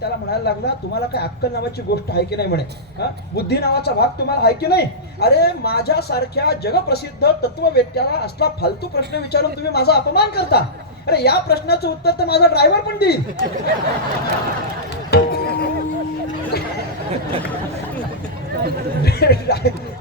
त्याला म्हणायला लागला, तुम्हाला काय अक्कल नावाची गोष्ट आहे की नाही म्हणे. बुद्धी नावाचा भाग तुम्हाला आहे की नाही. अरे माझ्यासारख्या जगप्रसिद्ध तत्ववेत्याला असला फालतू प्रश्न विचारून तुम्ही माझा अपमान करता. अरे या प्रश्नाचं उत्तर तर माझा ड्रायव्हर पण देईल.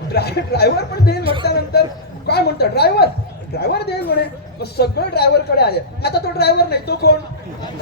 ड्रायव्हर पण देईल म्हटल्यानंतर काय म्हणतं, ड्रायव्हर देईल म्हणे. मग सगळं ड्रायव्हर कडे आले. आता तो ड्रायव्हर नाही, तो कोण?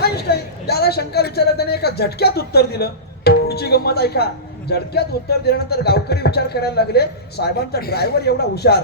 आईन्स्टाईन. त्याला शंका विचारला, त्याने एका झटक्यात उत्तर दिलं. पुढची गंमत ऐका. झटक्यात उत्तर दिल्यानंतर गावकरी विचार करायला लागले, साहेबांचा ड्रायव्हर एवढा हुशार,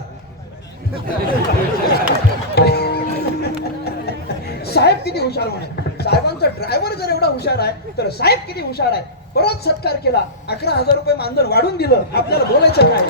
साहेब किती हुशार म्हणे. साहेबांचा ड्रायव्हर जर एवढा हुशार आहे तर साहेब किती हुशार आहे. परत सत्कार केला. 11,000 रुपये मानधन वाढून दिलं. आपल्याला बोलायचं काय,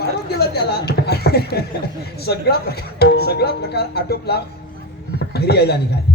वाढून दिलं त्याला. सगळा प्रकार आटोपला. घरी यायला निघाले.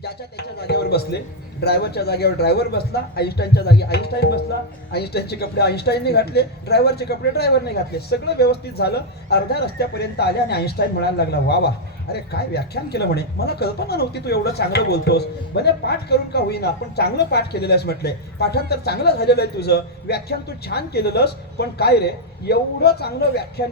ज्याच्या त्याच्या जागेवर बसले. ड्रायव्हरच्या जागेवर ड्रायव्हर बसला, आईन्स्टाईनच्या जागी आईन्स्टाईन बसला. आईन्स्टाईनचे कपडे आईन्स्टाईनने घातले, ड्रायव्हरचे कपडे ड्रायव्हरने घातले. सगळं व्यवस्थित झालं. अर्ध्या रस्त्यापर्यंत आले आणि आईन्स्टाईन म्हणायला लागला, वा वा, अरे काय व्याख्यान केलं म्हणे. मला कल्पना नव्हती तू एवढं चांगलं बोलतोस. भले पाठ करून का होईना पण चांगलं पाठ केलेलं आहेस म्हटलंय. पाठांतर चांगलं झालेलं आहे तुझं. व्याख्यान तू छान केलेलंस. पण काय रे, एवढं चांगलं व्याख्यान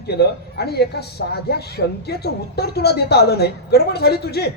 केलं आणि एका साध्या शंकेचं उत्तर तुला देता आलं नाही, गडबड झाली तुझी.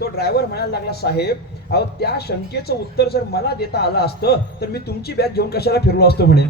तो ड्रायव्हर म्हणायला लागला, साहेब अहो त्या शंकेचं उत्तर जर मला देता आलं असतं तर मी तुमची बॅग घेऊन कशाला फिरलो असतो म्हणे.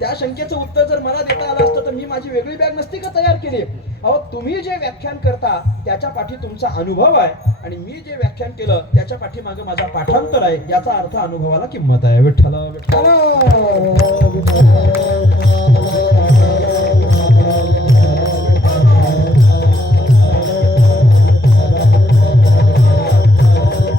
त्या शंकेचं उत्तर जर मला देता आलं असतं तर मी माझी वेगळी बॅग नसती का तयार केली. अहो तुम्ही जे व्याख्यान करता त्याच्या पाठी तुमचा अनुभव आहे आणि मी जे व्याख्यान केलं त्याच्या पाठी मागे माझा पाठांतर आहे. याचा अर्थ अनुभवाला किंमत आहे. विठ्ठला विठ्ठला.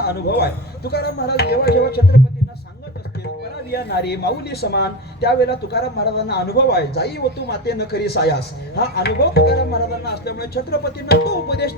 अनुभव आहे. तुकाराम महाराज जेव्हा जेव्हा छत्रपतींना सांगत असतील पराविया नारी माऊली समान, त्यावेळेला तुकाराम महाराजांना अनुभव आहे. जाई व तू माते न करी सायास. हा अनुभव तुकाराम महाराजांना असल्यामुळे छत्रपतींना तो उपदेश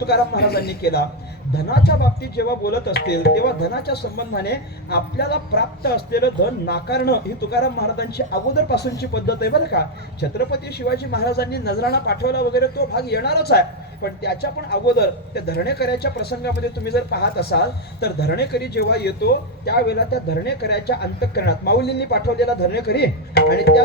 तुकाराम महाराजांनी केला. धनाच्या बाबतीत जेव्हा बोलत असतील तेव्हा धनाच्या संबंधाने आपल्याला प्राप्त असलेलं धन नाकारणं ही तुकाराम महाराजांची अगोदरपासूनची पद्धत आहे बरं का. छत्रपती शिवाजी महाराजांनी नजराणा पाठवला वगैरे तो भाग येणारच आहे. पण त्याच्या पण अगोदर त्या धरणेकऱ्याच्या प्रसंगामध्ये तुम्ही जर पाहत असाल तर धरणेकरी जेव्हा येतो त्यावेळेला त्या धरणेकऱ्याच्या अंतःकरणात माऊलींनी पाठवलेला धरणेकरी आणि त्या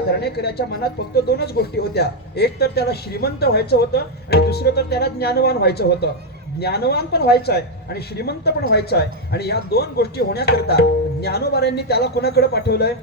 धरणेकऱ्याच्या मनात फक्त दोनच गोष्टी होत्या. एक तर त्याला श्रीमंत व्हायचं होतं आणि दुसरं तर त्याला ज्ञानवान व्हायचं होतं. ज्ञानवान पण व्हायचं आहे आणि श्रीमंत पण व्हायचं आहे. आणि या दोन गोष्टी होण्याकरता ज्ञानोबाऱ्यांनी त्याला कोणाकडे पाठवलंय?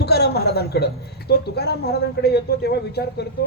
तुकाराम महाराजांकडे. तो तुकाराम महाराजांकडे येतो तेव्हा विचार करतो,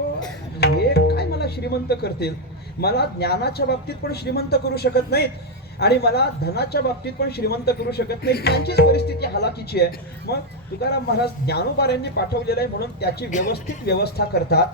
हे काय मला श्रीमंत करतील, मला ज्ञानाच्या बाबतीत पण श्रीमंत करू शकत नाहीत आणि मला धनाच्या बाबतीत पण श्रीमंत करू शकत नाही, त्यांचीच परिस्थिती हालाकीची आहे. मग तुकाराम महाराज ज्ञानोबाऱ्यांनी पाठवलेलं आहे म्हणून त्याची व्यवस्थित व्यवस्था करतात,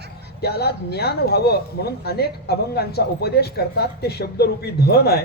त्याला ज्ञान व्हावं म्हणून अनेक अभंगांचा उपदेश करतात. ते शब्दरूपी धन आहे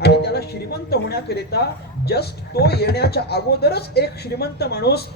आणि त्याला श्रीमंत होण्याकरिता जस्ट तो येण्याच्या अगोदरच एक श्रीमंत माणूस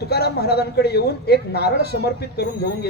तुकाराम महाराजांकडे येऊन एक नारळ समर्पित करून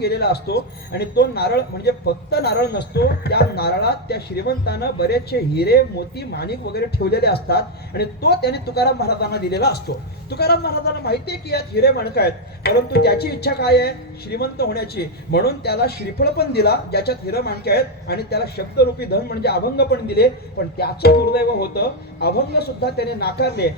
गेलेला असतो आणि तो नारळ म्हणजे फक्त नारळ नसतो, त्या नारळात त्या श्रीमंतानं बरेचसे हिरे मोती माणिक वगैरे ठेवलेले असतात आणि तो त्याने तुकाराम महाराजांना दिलेला असतो. तुकाराम महाराजांना माहिती आहे की यात हिरे माणक आहेत, परंतु त्याची इच्छा काय आहे? श्रीमंत होण्याची. म्हणून त्याला श्रीफळ पण दिला ज्याच्यात हिरे माणके आहेत आणि त्याला शब्दरूपी धन म्हणजे अभंग पण दिले. पण त्याचं दुर्दैव होतं, अभंग सुद्धा त्याने नाकारले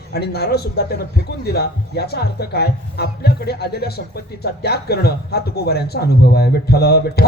आणि नारळ सुद्धा त्यानं फेकून दिला. याचा अर्थ काय? आपल्याकडे आलेल्या संपत्तीचा त्याग करणं हा तुकोबाऱ्यांचा अनुभव आहे. विठ्ठल विठ्ठल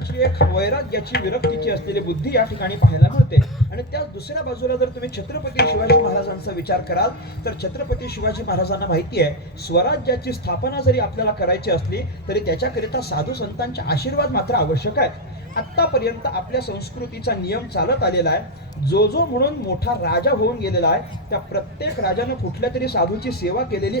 एक वैराग्याची विरक्तीची असलेली बुद्धी या ठिकाणी पाहायला मिळते. आणि त्या दुसऱ्या बाजूला जर तुम्ही छत्रपती शिवाजी महाराजांचा विचार कराल तर छत्रपती शिवाजी महाराजांना माहिती आहे, स्वराज्याची स्थापना जरी आपल्याला करायची असली तरी त्याच्याकरिता साधू संतांचे आशीर्वाद मात्र आवश्यक आहे. आतापर्यंत आपल्या संस्कृतीचा नियम चालत आलेला आहे, जो जो म्हणून मोठा राजा होऊन गेलेला आहे त्या प्रत्येक राजानं कुठल्या तरी साधूची सेवा केलेली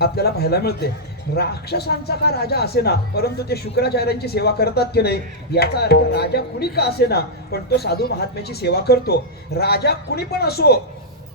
आपल्याला पाहायला मिळते. राक्षसांचा का राजा असेना, परंतु ते शुक्राचार्यांची सेवा करतात की नाही, याचा अर्थ राजा कुणी का असेना पण तो साधू महात्म्याची सेवा करतो. राजा कुणी पण असो,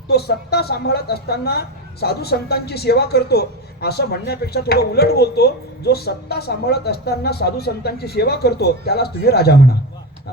तो सत्ता सांभाळत असताना साधू संतांची सेवा करतो. असं म्हणण्यापेक्षा थोडं उलट बोलतो, जो सत्ता सांभाळत असताना साधू संतांची सेवा करतो त्यालाच तुम्ही राजा म्हणा.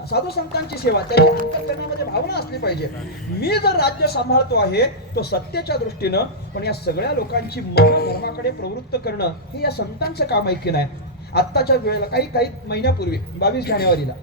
साधू संतांची सेवा त्याच्या अंतःकरणामध्ये भावना असली पाहिजे. मी जर राज्य सांभाळतो आहे तो सत्तेच्या दृष्टीनं, पण या सगळ्या लोकांची मन धर्माकडे प्रवृत्त करणं हे या संतांचं काम आहे की नाही. आत्ताच्या वेळेला काही महिन्यापूर्वी 22 जानेवारीला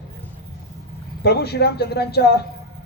प्रभू श्रीरामचंद्रांच्या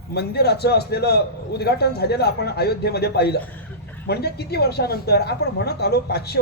मंदिराचं असलेलं उद्घाटन झालेलं आपण अयोध्येमध्ये पाहिलं. म्हणजे किती वर्षानंतर आपण म्हणत आलो, 500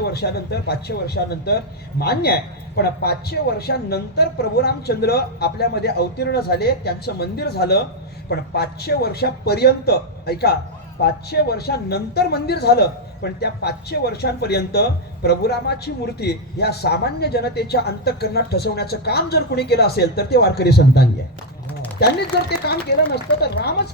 वर्षानंतर मान्य आहे, पण 500 वर्षानंतर प्रभू रामचंद्र आपल्यामध्ये अवतीर्ण झाले, त्यांचं मंदिर झालं. पण 500 वर्षापर्यंत ऐका, 500 वर्षानंतर मंदिर झालं, पण त्या 500 वर्षांपर्यंत प्रभुरामाची मूर्ती या सामान्य जनतेच्या अंतःकरणात ठसवण्याचं काम जर कुणी केलं असेल तर ते वारकरी संतांनी आहे. त्यांनी जर ते काम केलं नसतं तर रामच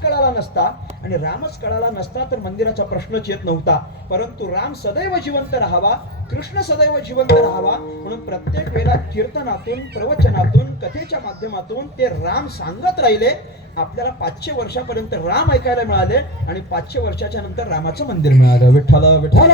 कळाला नसता, आणि रामच कळाला नसता तर मंदिराचा प्रश्नच येत नव्हता. परंतु राम सदैव जिवंत राहावा, कृष्ण सदैव जिवंत राहावा म्हणून प्रत्येक वेळेला कीर्तनातून, प्रवचनातून, कथेच्या माध्यमातून ते राम सांगत राहिले. आपल्याला 500 वर्षापर्यंत राम ऐकायला मिळाले आणि 500 वर्षाच्या नंतर रामाचं मंदिर मिळालं. विठ्ठल विठ्ठल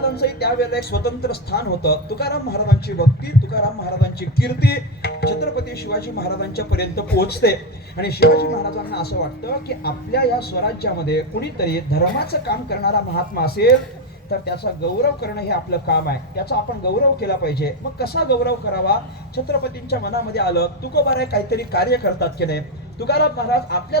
त्यावेळेला एक स्वतंत्र स्थान होतं. तुकाराम महाराजांची भक्ती, तुकाराम महाराजांची कीर्ती छत्रपती शिवाजी महाराजांच्या पर्यंत पोहोचते आणि शिवाजी महाराजांना असं वाटतं की आपल्या या स्वराज्यामध्ये कुणीतरी धर्माचं काम करणारा महात्मा असेल तर त्याचा गौरव करणं हे आपलं काम आहे, त्याचा आपण गौरव केला पाहिजे. मग कसा गौरव करावा? छत्रपतींच्या मनामध्ये आलं, तुकोबाराय काहीतरी कार्य करतात की नाही. तुकाराम महाराज आपल्या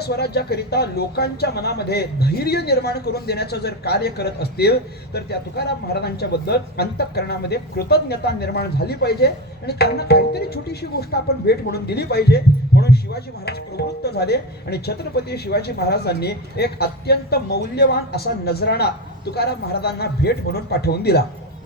स्वराज्याकरिता लोकांच्या मनामध्ये धैर्य निर्माण करून देण्याचं जर कार्य करत असतील तर त्या तुकाराम महाराजांच्या बद्दल अंतःकरणामध्ये कृतज्ञता निर्माण झाली पाहिजे आणि त्यांना काहीतरी छोटीशी गोष्ट आपण भेट म्हणून दिली पाहिजे. म्हणून शिवाजी महाराज प्रवृत्त झाले आणि छत्रपती शिवाजी महाराजांनी एक अत्यंत मौल्यवान असा नजराणा तुकाराम महाराजांना भेट म्हणून पाठवून दिला.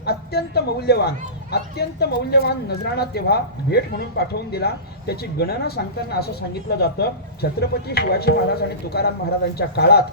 अत्यंत मौल्यवान नजराणा तेव्हा भेट म्हणून पाठवून दिला. त्याची गणना सांगताना असं सांगितलं जातं, छत्रपती शिवाजी महाराज आणि तुकाराम महाराजांच्या काळात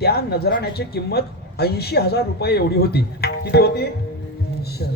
त्या नजराण्याची किंमत 80,000 रुपये एवढी होती. किती होती?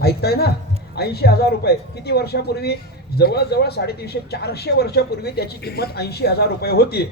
ऐकताय ना? 80,000 रुपये. किती वर्षापूर्वी? जवळजवळ 350-400 वर्षापूर्वी त्याची किंमत 80,000 रुपये होती.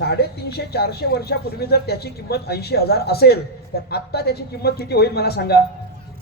350-400 वर्षापूर्वी जर त्याची किंमत 80,000 असेल तर आता त्याची किंमत किती होईल मला सांगा?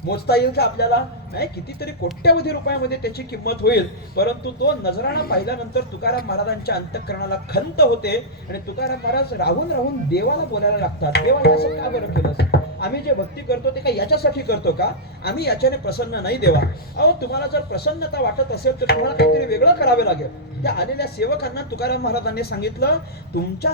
मोजता येईल का आपल्याला? नाही, कितीतरी कोट्यवधी रुपयामध्ये त्याची किंमत होईल. परंतु तो नजराणा पाहिल्यानंतर तुकाराम महाराजांच्या अंतःकरणाला खंत होते आणि तुकाराम महाराज राहून राहून देवाला बोलायला लागतात. देवा हे असं का बरं केलं? आम्ही जे भक्ती करतो ते काय याच्यासाठी करतो का? आम्ही याच्याने प्रसन्न नाही देवा. अहो, तुम्हाला जर प्रसन्नता वाटत असेल तर तुम्हाला काहीतरी वेगळं करावे लागेल. त्या आलेल्या सेवकांना तुकाराम महाराजांनी सांगितलं, तुमच्या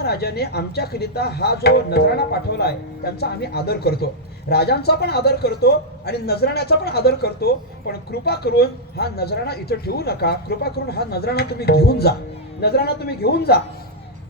राजाने आमच्याकरिता हा जो नजराणा पाठवला आहे त्यांचा आम्ही आदर करतो, राजांचा पण आदर करतो आणि नजराण्याचा पण आदर करतो, पण कृपा करून हा नजराणा इथं ठेवू नका. कृपा करून हा नजराणा तुम्ही घेऊन जा. नजराणा तुम्ही घेऊन जा.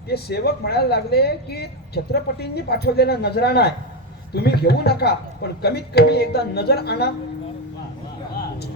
ते सेवक म्हणायला लागले की छत्रपतींनी पाठवलेला नजराणा आहे, तुम्ही घेऊ नका, पण कमीत कमी एकदा नजर आणा.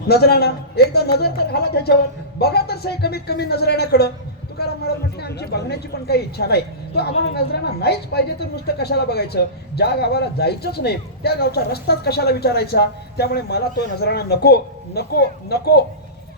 नजराणा एकदा नजर तर घाला त्याच्यावर, बघा तर सही कमीत कमी नजराण्याकडं. तुकाराम महाराज म्हटले, आमची बघण्याची पण काही इच्छा नाही. तो आम्हाला नजराणा नाहीच पाहिजे तर नुसतं कशाला बघायचं? ज्या गावाला जायचंच नाही त्या गावचा रस्ताच कशाला विचारायचा? त्यामुळे मला तो नजराणा नको नको नको.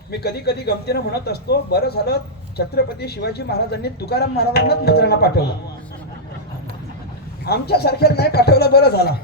मी कधी कधी गमतीनं म्हणत असतो, बरं झालं छत्रपती शिवाजी महाराजांनी तुकाराम महाराजांनाच नजराणा पाठवला, आमच्या सारख्याला नाही पाठवलं, बरं झाला.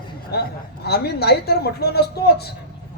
आम्ही नाही तर म्हटलो नसतोच,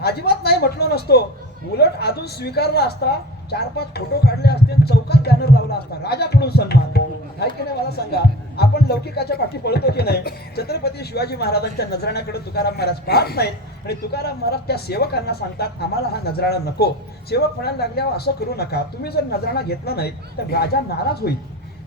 अजिबात नाही म्हटलो नसतो. उलट अजून स्वीकारला असता, 4-5 फोटो काढले असते, चौकात बॅनर लावला असता, राजाकडून सन्मान. काय की नाही मला सांगा? आपण लौकिकाच्या पाठी पळतो की नाही? छत्रपती शिवाजी महाराजांच्या नजराण्याकडे तुकाराम महाराज पाहत नाहीत आणि तुकाराम महाराज त्या सेवकांना सांगतात, आम्हाला हा नजराणा नको. सेवक म्हणायला लागल्यावर असं करू नका, तुम्ही जर नजराणा घेतला नाही तर राजा नाराज होईल,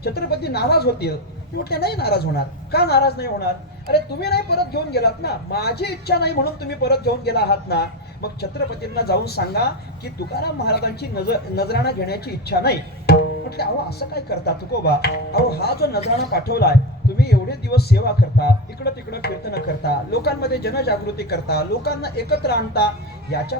छत्रपती नाराज होतील. ते नाही नाराज होणार. का नाराज नाही होणार? अरे तुम्ही नाही परत घेऊन गेलात ना, माझी इच्छा नाही म्हणून तुम्ही परत घेऊन गेला आहात ना. मग छत्रपतींना जाऊन सांगा की तुकाराम महाराजांची नजराणा घेण्याची इच्छा नाही. म्हटले, अहो असं काय करता तुकोबा? अहो हा जो नजराणा पाठवलाय, तुम्ही एवढे दिवस सेवा करता, इकडं तिकडं कीर्तन करता, लोकांमध्ये जनजागृती करता, लोकांना एकत्र आणता, याच्या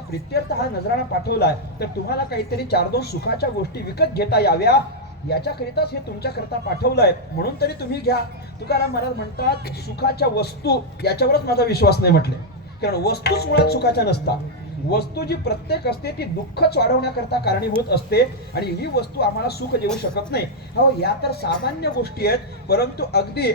प्रित्यर्थ हा नजराणा पाठवलाय, तर तुम्हाला काहीतरी 4-2 सुखाच्या गोष्टी विकत घेता याव्या, याच्याकरिताच हे तुमच्याकरता पाठवलंय, म्हणून तरी तुम्ही घ्या. तुकाराम महाराज म्हणतात, सुखाच्या वस्तू याच्यावरच माझा विश्वास नाही म्हटले, कारण वस्तूच मुळात सुखाच्या नसतात. वस्तू जी प्रत्येक असते ती दुःखच वाढवण्याकरता कारणीभूत असते आणि ही वस्तू आम्हाला सुख देऊ शकत नाही. हो, या तर सामान्य गोष्टी आहेत, परंतु अगदी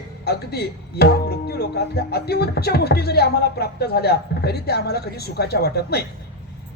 अगदी या मृत्यू लोकातल्या अतिउच्च गोष्टी जरी आम्हाला प्राप्त झाल्या तरी त्या आम्हाला कधी सुखाच्या वाटत नाही.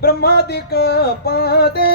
ब्रह्मादिक पदे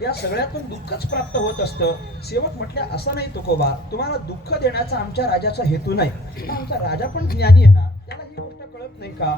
या सगळ्यातून दुःखच प्राप्त होत असतं. सेवक म्हटले, असं नाही तुकोबा, तुम्हाला दुःख देण्याचा आमच्या राजाचा हेतू नाही. आमचा राजा पण ज्ञानी आहे ना, त्याला ही गोष्ट कळत नाही का?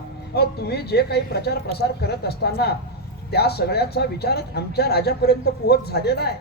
तुम्ही जे काही प्रचार प्रसार करत असताना त्या सगळ्याचा विचारच आमच्या राजापर्यंत पोहोच झालेला आहे.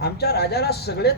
आमच्या राजाला सगळे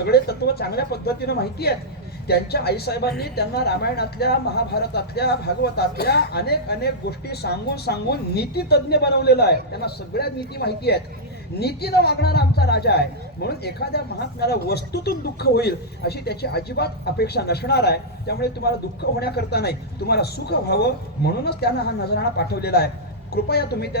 तत्व चांगल्या पद्धतीने माहिती आहेत. त्यांच्या आईसाहेबांनी त्यांना रामायणातल्या, महाभारतातल्या, भागवतातल्या अनेक गोष्टी सांगून नीती तज्ञ बनवलेला आहे. त्यांना सगळ्या नीती माहिती आहेत. नीतीनं वागणारा आमचा राजा आहे. म्हणून एखाद्या महात्म्याला वस्तूतून दुःख होईल अशी त्याची अजिबात अपेक्षा नसणार आहे. त्यामुळे तुम्हाला दुःख होण्याकरता नाही, तुम्हाला सुख व्हावं म्हणूनच त्यानं हा नजराणा पाठवलेला आहे. कृपया तुम्ही त्या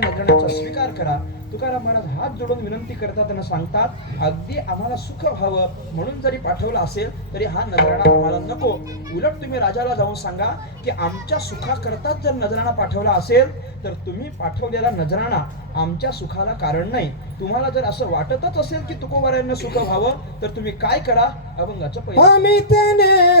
नजराण्याचा स्वीकार करा. तुकाराम महाराज हात जोडून विनंती करतात, त्यांना सांगतात अगदी आम्हाला सुख व्हावं म्हणून जरी पाठवला असेल तरी हा नजराणा आम्हाला नको. उलट तुम्ही राजाला जाऊन सांगा की आमच्या सुखाकरताच जर नजराणा पाठवला असेल तर तुम्ही पाठवलेला नजराणा आमच्या सुखाला कारण नाही. तुम्हाला जर असं वाटतच असेल की तुकोबारायांना सुख व्हावं तर तुम्ही काय करा, अभंगाचं पहिलं आम्ही त्याने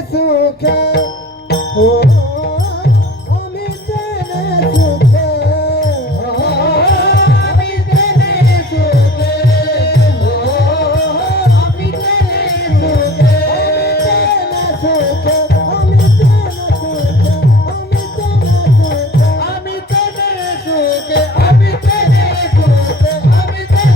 सुख हो आम्ही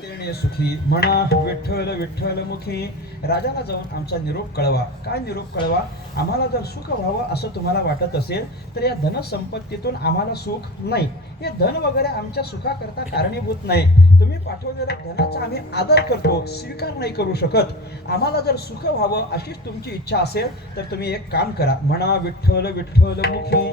त्याने सुख म्हणा विठ्ठल विठ्ठल मुखी. राजाला जाऊन आमचा निरोप कळवा. काय निरोप कळवा? आम्हाला जर सुख व्हावं असं तुम्हाला वाटत असेल तर या धनसंपत्तीतून आम्हाला सुख नाही. हे धन वगैरे आमच्या सुखाकरता कारणीभूत नाही. तुम्ही पाठवलेल्या धनाचा आम्ही आदर करतो, स्वीकार नाही करू शकत. आम्हाला जर सुख व्हावं अशीच तुमची इच्छा असेल तर तुम्ही एक काम करा, म्हणा विठ्ठल विठ्ठल मुखी.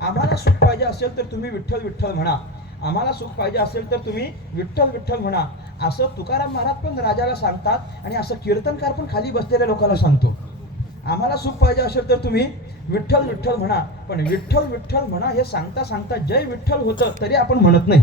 आम्हाला सुख पाहिजे असेल तर तुम्ही विठ्ठल विठ्ठल म्हणा. आम्हाला सुख पाहिजे असेल तर तुम्ही विठ्ठल विठ्ठल म्हणा. असं तुकाराम महाराज पण राजाला सांगतात आणि असं कीर्तनकार पण खाली बसलेल्या लोकांना सांगतो. आम्हाला सुख पाहिजे असेल तर तुम्ही विठ्ठल विठ्ठल म्हणा. पण विठ्ठल विठ्ठल म्हणा हे सांगता सांगता जय विठ्ठल होतं तरी आपण म्हणत नाही.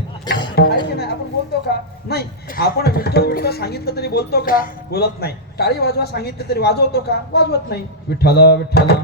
आहे की नाही? आपण बोलतो का? नाही. आपण विठ्ठल विठ्ठल सांगितलं तरी बोलतो का? बोलत नाही. टाळी वाजवा सांगितलं तरी वाजवतो का? वाजवत नाही. विठ्ठल विठ्ठल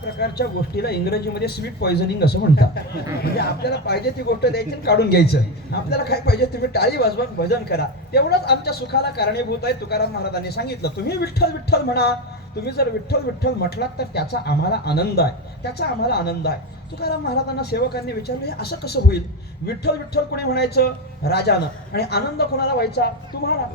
प्रकारच्या गोष्टीला इंग्रजीमध्ये स्वीट पॉइझनिंग असं म्हणतात. म्हणजे आपल्याला पाहिजे ती गोष्ट द्यायची काढून घ्यायचं. आपल्याला काय पाहिजे तुम्ही टाळी वाजवा, भजन करा, तेवढंच आमच्या सुखाला कारणीभूत आहे. तुकाराम महाराजांनी सांगितलं तुम्ही विठ्ठल विठ्ठल म्हणा. तुम्ही जर विठ्ठल विठ्ठल म्हटलात तर त्याचा आम्हाला आनंद आहे, त्याचा आम्हाला आनंद आहे. तुकाराम महाराजांना सेवकांनी विचारलं हे असं कसं होईल? विठ्ठल विठ्ठल कोणी म्हणायचं? राजानं. आणि आनंद कोणाला व्हायचा? तुम्हाला.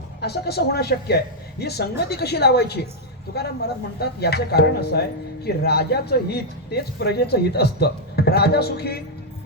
असं कसं होणं शक्य आहे? ही संगती कशी लावायची? तुकाराम महाराज म्हणतात याचं कारण असं आहे की राजाचं हित तेच प्रजेचं हित असतं. राजा सुखी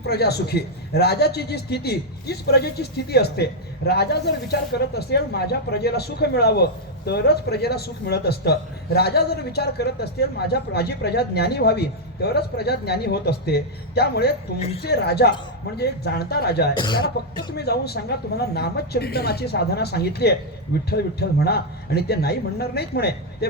प्रजा सुखी. राजाची जी स्थिती तीच प्रजेची स्थिती असते. राजा जर विचार करत असेल माझ्या प्रजेला सुख मिळावं तरच प्रजेला सुख मिळत असतं. राजा जर विचार करत असेल माझी प्रजा ज्ञानी व्हावी तरच प्रजा ज्ञानी होत असते. त्यामुळे तुमचे राजा म्हणजे एक जाणता राजा आहे. त्याला फक्त तुम्ही जाऊन सांगा तुम्हाला नामचिंतनाची साधना सांगितली आहे, विठ्ठल विठ्ठल म्हणा. आणि ते नाही म्हणणार नाहीत म्हणे, ते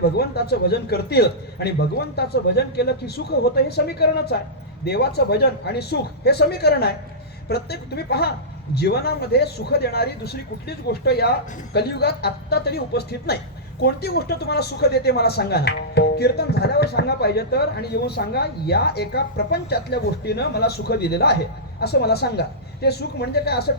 भगवंताचं भजन करतील. आणि भगवंताचं भजन केलं की सुख होतं हे समीकरणच आहे. देवाचं भजन आणि सुख हे समीकरण आहे. प्रत्येक तुम्ही पहा जीवनामध्ये सुख देणारी दुसरी कुठलीच गोष्ट या कलियुगात आत्ता तरी उपस्थित नाही. कोणती गोष्ट तुम्हाला सुख देते मला सांगा ना. कीर्तन झाल्यावर सांगा पाहिजे तर, आणि येऊन सांगा या एका प्रपंचातल्या गोष्टीनं मला सुख दिलेलं आहे असं मला सांगा. ते सुख म्हणजे काय असं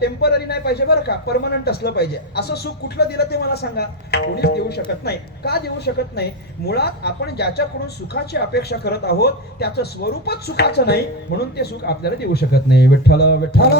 टेम्पररी नाही पाहिजे बरं का, परमनंट असलं पाहिजे. असं सुख कुठलं दिलं ते मला सांगा. कोणीच देऊ शकत नाही. का देऊ शकत नाही? मुळात आपण ज्याच्याकडून सुखाची अपेक्षा करत आहोत त्याचं स्वरूपच सुखाचं नाही, म्हणून ते सुख आपल्याला देऊ शकत नाही. विठ्ठल विठ्ठल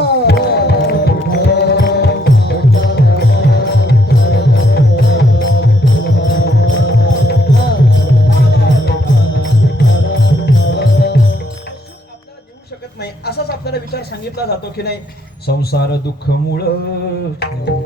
नाही असाच आपल्याला विचार सांगितला जातो की नाही. संसार दुःख मूळ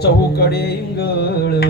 चौकडे इंगळ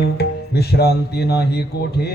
विश्रांती नाही कोठे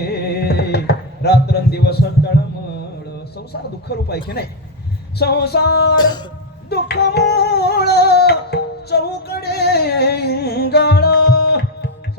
रात्रंदिवस तळमळ. संसार दुःख रूप आहे की नाही? संसार दुःख मूळ चौकडे इंगळ.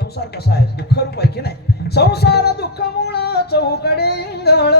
संसार कसा आहे? दुःख रूप आहे की नाही? संसार दुःख मूळ चौकडे इंगळ.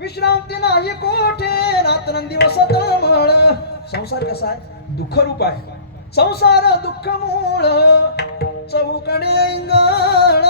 विश्रांती नाही कोठे रात्रंदिवस तळमळ. संसार कसा आहे? दुःख रूप आहे. संसार दुःख मूळ चौकडे इंगळ.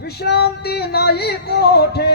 विश्रांती नाही कोठे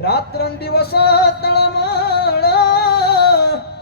रात्रंदिवस तळमळ.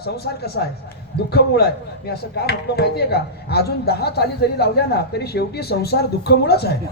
संसार कसा आहे? दुःख मूळ आहे. मी असं का म्हटलं माहितीये का? अजून 10 चाली जरी लावल्या ना तरी शेवटी संसार दुःख मूळच आहे.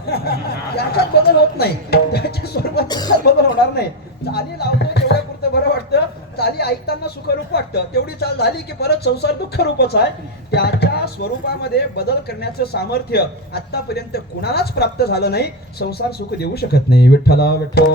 याच्यात बदल होत नाही, त्याच्या स्वरूपात बदल होणार नाही. चाली लावतो तेवढ्या पुरतं बरं वाटतं, चाली ऐकताना सुखरूप वाटतं, तेवढी चाल झाली की परत संसार दुःख रूपच आहे. त्याच्या स्वरूपामध्ये बदल करण्याचं सामर्थ्य आतापर्यंत कुणालाच प्राप्त झालं नाही. संसार सुख देऊ शकत नाही. विठ्ठला विठ्ठला.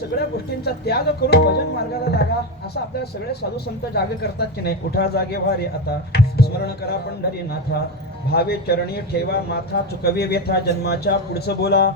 सगळ्या गोष्टींचा त्याग करून भजन मार्गाला लागा असं आपल्याला सगळे साधू संत जागे करतात की नाही? उठा जागे व्हा रे आता, स्मरण करा पंढरी नाथा, भावे चरणी ठेवा माथा, चुकवे व्यथा जन्माच्या पुढचं बोला.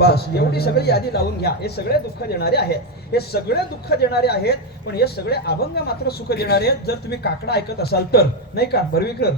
बस एवढी सगळी यादी लावून घ्या. हे सगळे दुःख देणारे आहेत, हे सगळे दुःख देणारे आहेत, पण हे सगळे अभंग मात्र सुख देणारे आहेत. जर तुम्ही काकडा ऐकत असाल तर, नाही का बरविकर?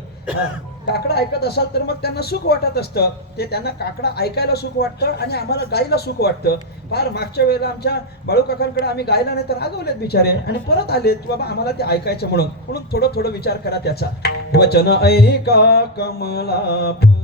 काकडा ऐकत असाल तर मग त्यांना सुख वाटत असतं. ते त्यांना काकडा ऐकायला सुख वाटतं आणि आम्हाला गायला सुख वाटतं. फार मागच्या वेळेला आमच्या बाळू काकांकडे आम्ही गायला नाही तर रागवलेत बिचारे आणि परत आलेत की बाबा आम्हाला ते ऐकायचं म्हणून थोडं थोडं विचार करा त्याचा. वचन ऐका कमलापती,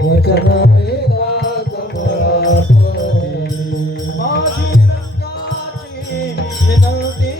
वचन ऐका कमलापती, माझी रंगाची विनंती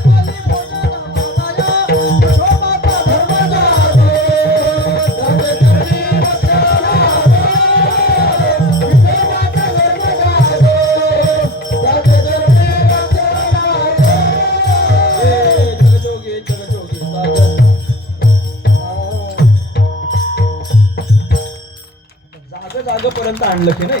आणलं की नाही.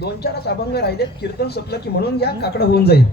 2-4च अभंग राहिलेत, कीर्तन संपलं की म्हणून घ्या, काकडं होऊन जाईल.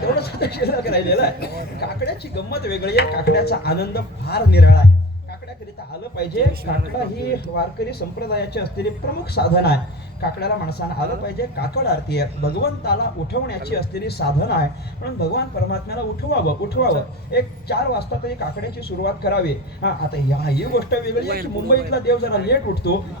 तेवढंच आता शिल्लक राहिलेलं आहे. काकड्याची गंमत वेगळी आहे, काकड्याचा आनंद फार निराळा आहे. काकड्याकरिता आलं पाहिजे. काकडा ही वारकरी संप्रदायाची असलेली प्रमुख साधन आहे. काकड्याला माणसानं आलं पाहिजे. काकड आरती आहे, भगवंताला उठवण्याची असलेली साधन आहे. म्हणून भगवान परमात्म्याला उठवावं. एक 4 वाजता तरी काकड्याची सुरुवात करावी. आता ही गोष्ट वेगळी आहे की मुंबईतला देव जरा लेट उठतो.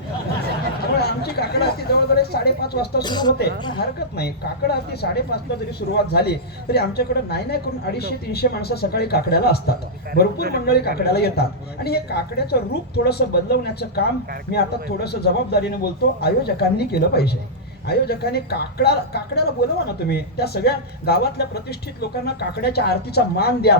त्यामुळे आमची काकड आरती जवळजवळ 5:30 वाजता सुरू होते. हरकत नाही, काकड आरती 5:30 ला जरी सुरुवात झाली तरी आमच्याकडे नाही करून 250-300 माणसं सकाळी काकड्याला असतात. भरपूर मंडळी काकड्याला येतात आणि हे काकड्याचं रूप थोडंसं बदलवण्याचं काम मी आता थोडंसं जबाबदारीने बोलतो, आयोजकांनी केलं पाहिजे. आयोजकांनी काकड्याला बोलवा ना तुम्ही. त्या सगळ्या गावातल्या प्रतिष्ठित लोकांना काकड्याच्या आरतीचा मान द्या.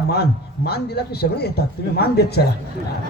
मान दिला की सगळे येतात. तुम्ही मान देत चला.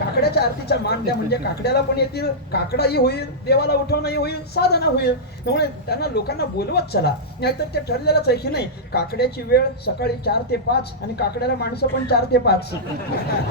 काकड्याच्या आरतीचा मान द्या म्हणजे काकड्याला पण येतील, काकडाही होईल, देवाला उठवणंही होईल, साधना होईल. त्यामुळे त्यांना लोकांना बोलवत चला. नाहीतर ते ठरलेलंच आहे की नाही, काकड्याची वेळ सकाळी 4 ते 5 आणि काकड्याला माणसं पण 4 ते 5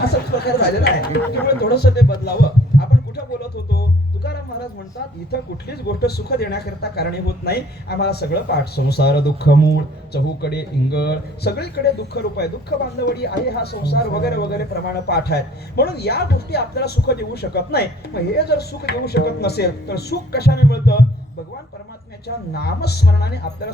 असा प्रकार झालेला आहे. त्यामुळे थोडंसं ते बदलावं. आपण कुठं बोलत होतो? तुकाराम महाराज म्हणतात, इथं कुठलीच गोष्ट सुख देण्याकरता कारणीभूत नाही. आम्हाला सगळं पाठ. संसार दुःख मूळ, चहूकडे इंगळ, सगळीकडे दुःख रूप आहे. दुःख बांधवडी आहे हा संसार वगैरे वगैरे प्रमाण पाठ आहेत. म्हणून या गोष्टी आपल्याला सुख देऊ शकत नाही. मग हे जर सुख देऊ शकत नसेल तर सुख कशाने मिळतं? भगवान परमात्म्याच्या नामस्मरणाने आपल्याला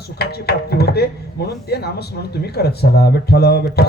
सुखाची प्राप्ती होते. म्हणून ते नामस्मरण तुम्ही करत चला. विठ्ठल विठ्ठल.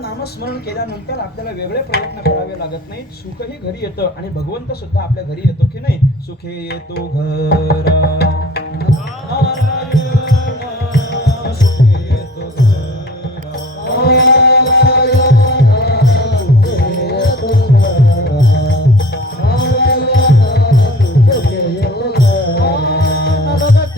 नामस्मरण केल्यानंतर आपल्याला वेगळे प्रयत्न करावे लागत नाही. सुखही घरी येतं आणि भगवंत सुद्धा आपल्या घरी येतो की नाही. सुखे येतो घरा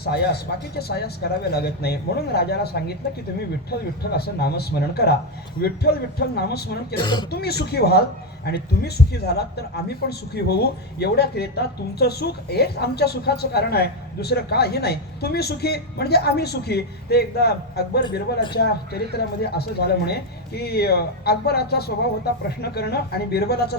सायास, बाकीचे सायास करावे लागत नाही. म्हणून राजाला सांगितलं की तुम्ही विठ्ठल विठ्ठल असं नामस्मरण करा. विठ्ठल विठ्ठल नामस्मरण केलं तर तुम्ही सुखी व्हाल आणि तुम्ही सुखी झालात तर आम्ही पण सुखी होऊ. एवढ्याकरिता तुमचं सुख एक आमच्या सुखाचं कारण आहे, दुसरं काही नाही. तुम्ही सुखी म्हणजे आम्ही सुखी. ते एकदा अकबर बिरबलाच्या चरित्रामध्ये असं झालं म्हणे की अकबराचा स्वभाव होता प्रश्न करणं आणि बिरबलाचा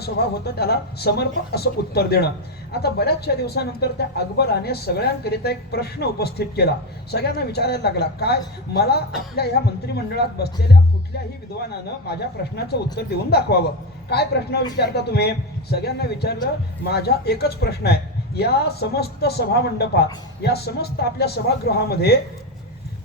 स्वभाव होता त्याला समर्पक असं उत्तर देणं. आता बऱ्याचशा दिवसानंतर त्या अकबराने सगळ्यांकरिता एक प्रश्न उपस्थित केला. सगळ्यांना विचारायला लागला, काय मला आपल्या ह्या मंत्रिमंडळात बसलेल्या कुठल्याही विद्वानानं माझ्या प्रश्नाचं उत्तर देऊन दाखवावं. काय प्रश्न विचारता तुम्ही? सगळ्यांना विचारलं. माझा एकच प्रश्न आहे, या समस्त सभामंडपात, या समस्त आपल्या सभागृहामध्ये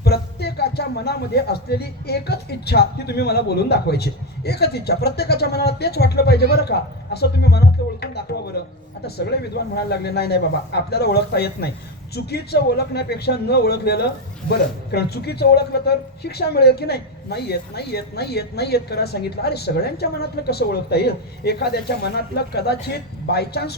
प्रत्येकाच्या मनामध्ये असलेली एकच इच्छा ती तुम्ही मला बोलून दाखवायची. एकच इच्छा, प्रत्येकाच्या मनाला तेच वाटलं पाहिजे बरं का, असं तुम्ही मनातलं ओळखून दाखवा बरं. आता सगळे विद्वान म्हणायला लागले, नाही बाबा, आपल्याला ओळखता येत नाही. चुकीचं ओळखण्यापेक्षा न ओळखलेलं बरं, कारण चुकीचं ओळखलं तर शिक्षा मिळेल की नाही. नाही येत करा सांगितलं. अरे सगळ्यांच्या मनातलं कसं ओळखता येईल? एखाद्याच्या मनातलं कदाचित बायचान्स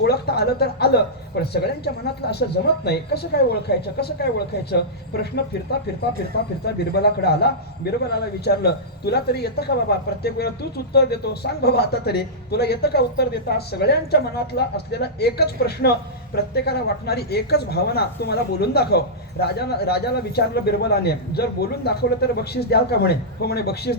ओळखता आलं तर आलं, पण सगळ्यांच्या मनातलं असं जमत नाही. कसं काय ओळखायचं? प्रश्न फिरता बिरबलाकडे आला. बिरबलाला विचारलं, तुला तरी येतं का बाबा? प्रत्येक वेळा तूच उत्तर देतो, सांग बाबा आता तरी तुला येतं का उत्तर देता? सगळ्यांच्या मनातला असलेला एकच प्रश्न, प्रत्येकाला वाटणारी एकच भावना तू मला बोलून दाखव. राजाला विचारलं बिरबलाने, जर बोलून दाखवलं तर बक्षीस द्याल का? म्हणे हो म्हणे, बक्षीस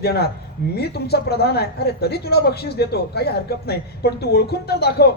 देणार. मी तुमचा प्रधान आहे. अरे तरी तुला बक्षीस देतो, काही हरकत नाही, पण तू ओळखून तर दाखव.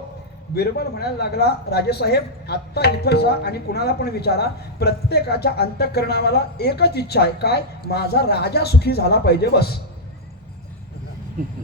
बिरबल म्हणायला लागला, राजेसाहेब आत्ता इथं जा आणि कुणाला पण विचारा, प्रत्येकाच्या अंतःकरणाला एकच इच्छा आहे, काय? माझा राजा सुखी झाला पाहिजे, बस.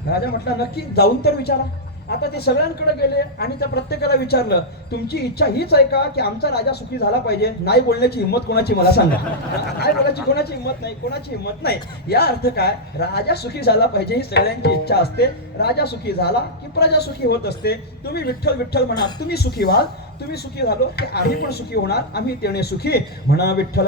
राजा म्हटला, नक्की? जाऊन तर विचारा. आता ते सगळ्यांकडे गेले आणि त्या प्रत्येकाला विचारलं, तुमची इच्छा हीच आहे का की आमचा राजा सुखी झाला पाहिजे? नाही बोलण्याची हिंमत कोणाची मला सांगा. काय बोलायची कोणाची हिंमत नाही. या अर्थ काय? राजा सुखी झाला पाहिजे ही सगळ्यांची इच्छा असते. राजा सुखी झाला की प्रजा सुखी होत असते. तुम्ही विठ्ठल विठ्ठल म्हणा, तुम्ही सुखी व्हाल. तुम्ही सुखी झालो की आम्ही पण सुखी होणार, आम्ही तेणे सुखी म्हणा विठ्ठल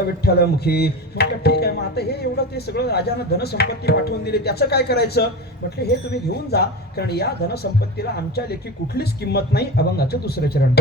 विठ्ठल मुखी. म्हटलं ठीक आहे, मग आता हे एवढं ते सगळं राजानं धनसंपत्ती पाठवून दिली, त्याचं काय करायचं? म्हटलं हे तुम्ही घेऊन जा, कारण या धनसंपत्तीला आमच्या लेखी कुठलीच किंमत नाही. अभंगाचं दुसरं चरण.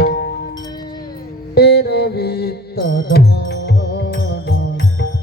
रवित दान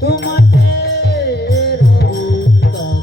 तुमचे रवित दान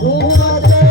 तुमचे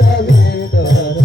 रवित दान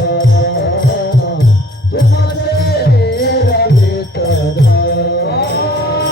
तुमचे रवित दान तुमचे रवित दान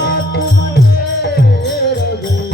तुमचे रवित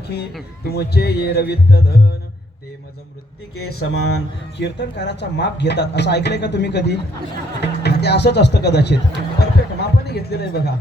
मुखी तुमचे ये रवित धन ते मज मृत्तिके समान. कीर्तनकाराचा माप घेतात असं ऐकलंय का तुम्ही कधी? ते असंच असतं कदाचित, परफेक्ट मापाने घेतलेलं आहे बघा.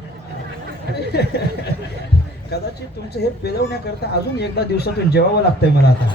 कदाचित तुमचं हे पेलवण्याकरता अजून एकदा दिवसातून जेवावं लागतंय मला आता.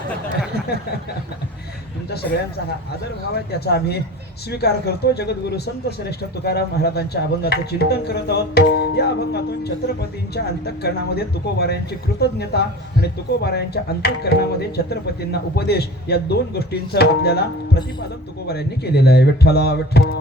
तुमच्या सगळ्यांचा हा आदर भाव आहे, त्याचा आम्ही स्वीकार करतो. जगद्गुरु संत श्रेष्ठ तुकाराम महाराजांच्या अभंगाचं चिंतन करत आहोत. या अभंगातून छत्रपतींच्या अंतःकरणामध्ये तुकोबारायांची कृतज्ञता आणि तुकोबारायांच्या अंतःकरणामध्ये छत्रपतींना उपदेश या दोन गोष्टींचं आपल्याला प्रतिपादन तुकोबारायांनी केलेलं आहे. विठ्ठला विठ्ठला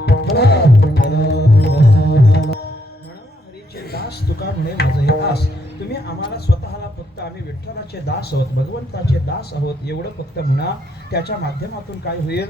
हरीचे दास तुका म्हणे माझं हे दास. तुम्ही आम्हाला स्वतःला फक्त आम्ही विठ्ठलाचे दास आहोत, भगवंताचे दास आहोत एवढं फक्त म्हणा. त्याच्या माध्यमातून काय होईल,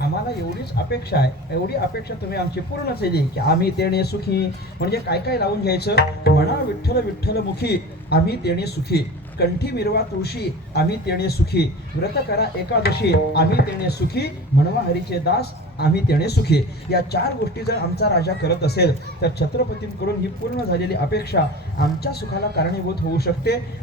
आम्हाला एवढीच अपेक्षा आहे, एवढी अपेक्षा तुम्ही आमची पूर्ण केली की आम्ही तेणे सुखी. म्हणजे काय काय लावून घ्यायचं, म्हणा विठ्ठल विठ्ठल मुखी आम्ही तेणे सुखी. कंठी मिरवा तुळशी आम्ही तेणे सुखी. व्रत करा एकादशी आम्ही तेणे सुखी. म्हणवा हरीचे दास आम्ही तेणे सुखी. या चार गोष्टी जर आमचा राजा करत असेल तर छत्रपतींकडून ही पूर्ण झालेली अपेक्षा आमच्या सुखाला कारणीभूत होऊ शकते.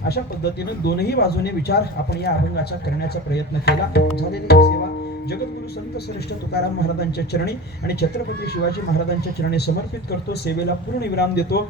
अशा पद्धतीने दोनही बाजूने विचार आपण या अभंगाचा करण्याचा प्रयत्न केला. झालेली ही सेवा जगद्गुरु संत श्रेष्ठ तुकाराम महाराजांच्या चरणी आणि छत्रपती शिवाजी महाराजांच्या चरणी समर्पित करतो. सेवेला पूर्ण विराम देतो.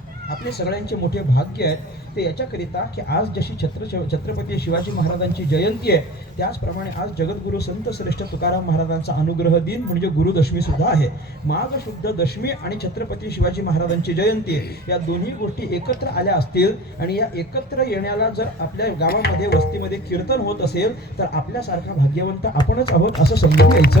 आपले सगळ्यांचे मोठे भाग्य आहे ते याच्याकरिता की आज जशी छत्रपती शिवाजी महाराजांची जयंती आहे त्याचप्रमाणे आज जगद्गुरु संत श्रेष्ठ तुकाराम महाराजांचा अनुग्रह दिन म्हणजे गुरुदशमी सुद्धा आहे. माघ शुद्ध दशमी आणि छत्रपती शिवाजी महाराजांची जयंती या दोन्ही गोष्टी एकत्र आल्या असतील आणि या एकत्र येण्याला जर आपल्या गावामध्ये वस्तीमध्ये कीर्तन होत असेल तर आपल्यासारखा भाग्यवंत आपणच आहोत असं समजून घ्यायचं.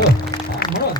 म्हणून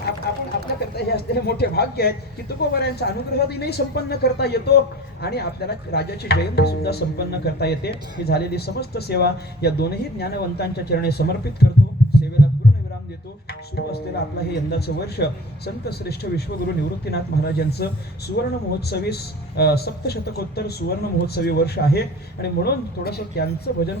आपण आपल्याकरता हे असलेले मोठे भाग्य आहे की तुकोबारायांचा अनुग्रह दिनही संपन्न करता येतो आणि आपल्याला राजाची जयंती सुद्धा संपन्न करता येते. ही झालेली समस्त सेवा या दोनही ज्ञानवंतांच्या चरणी समर्पित करतो. सेवेला पूर्ण विराम देतो. सुरू असलेलं आपलं हे यंदाचं वर्ष संत श्रेष्ठ विश्वगुरु निवृत्तीनाथ महाराज यांचं सुवर्ण महोत्सवी सप्तशतकोत्तर सुवर्ण महोत्सवी वर्ष आहे आणि म्हणून थोडंसं त्यांचं भजन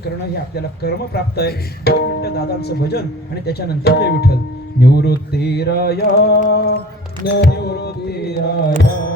करणं हे आपल्याला कर्मप्राप्त आहे. 2 मिनिटं दादांचं भजन आणि त्याच्यानंतर जय विठ्ठल. निवृत्ती राया निवृत्ती राया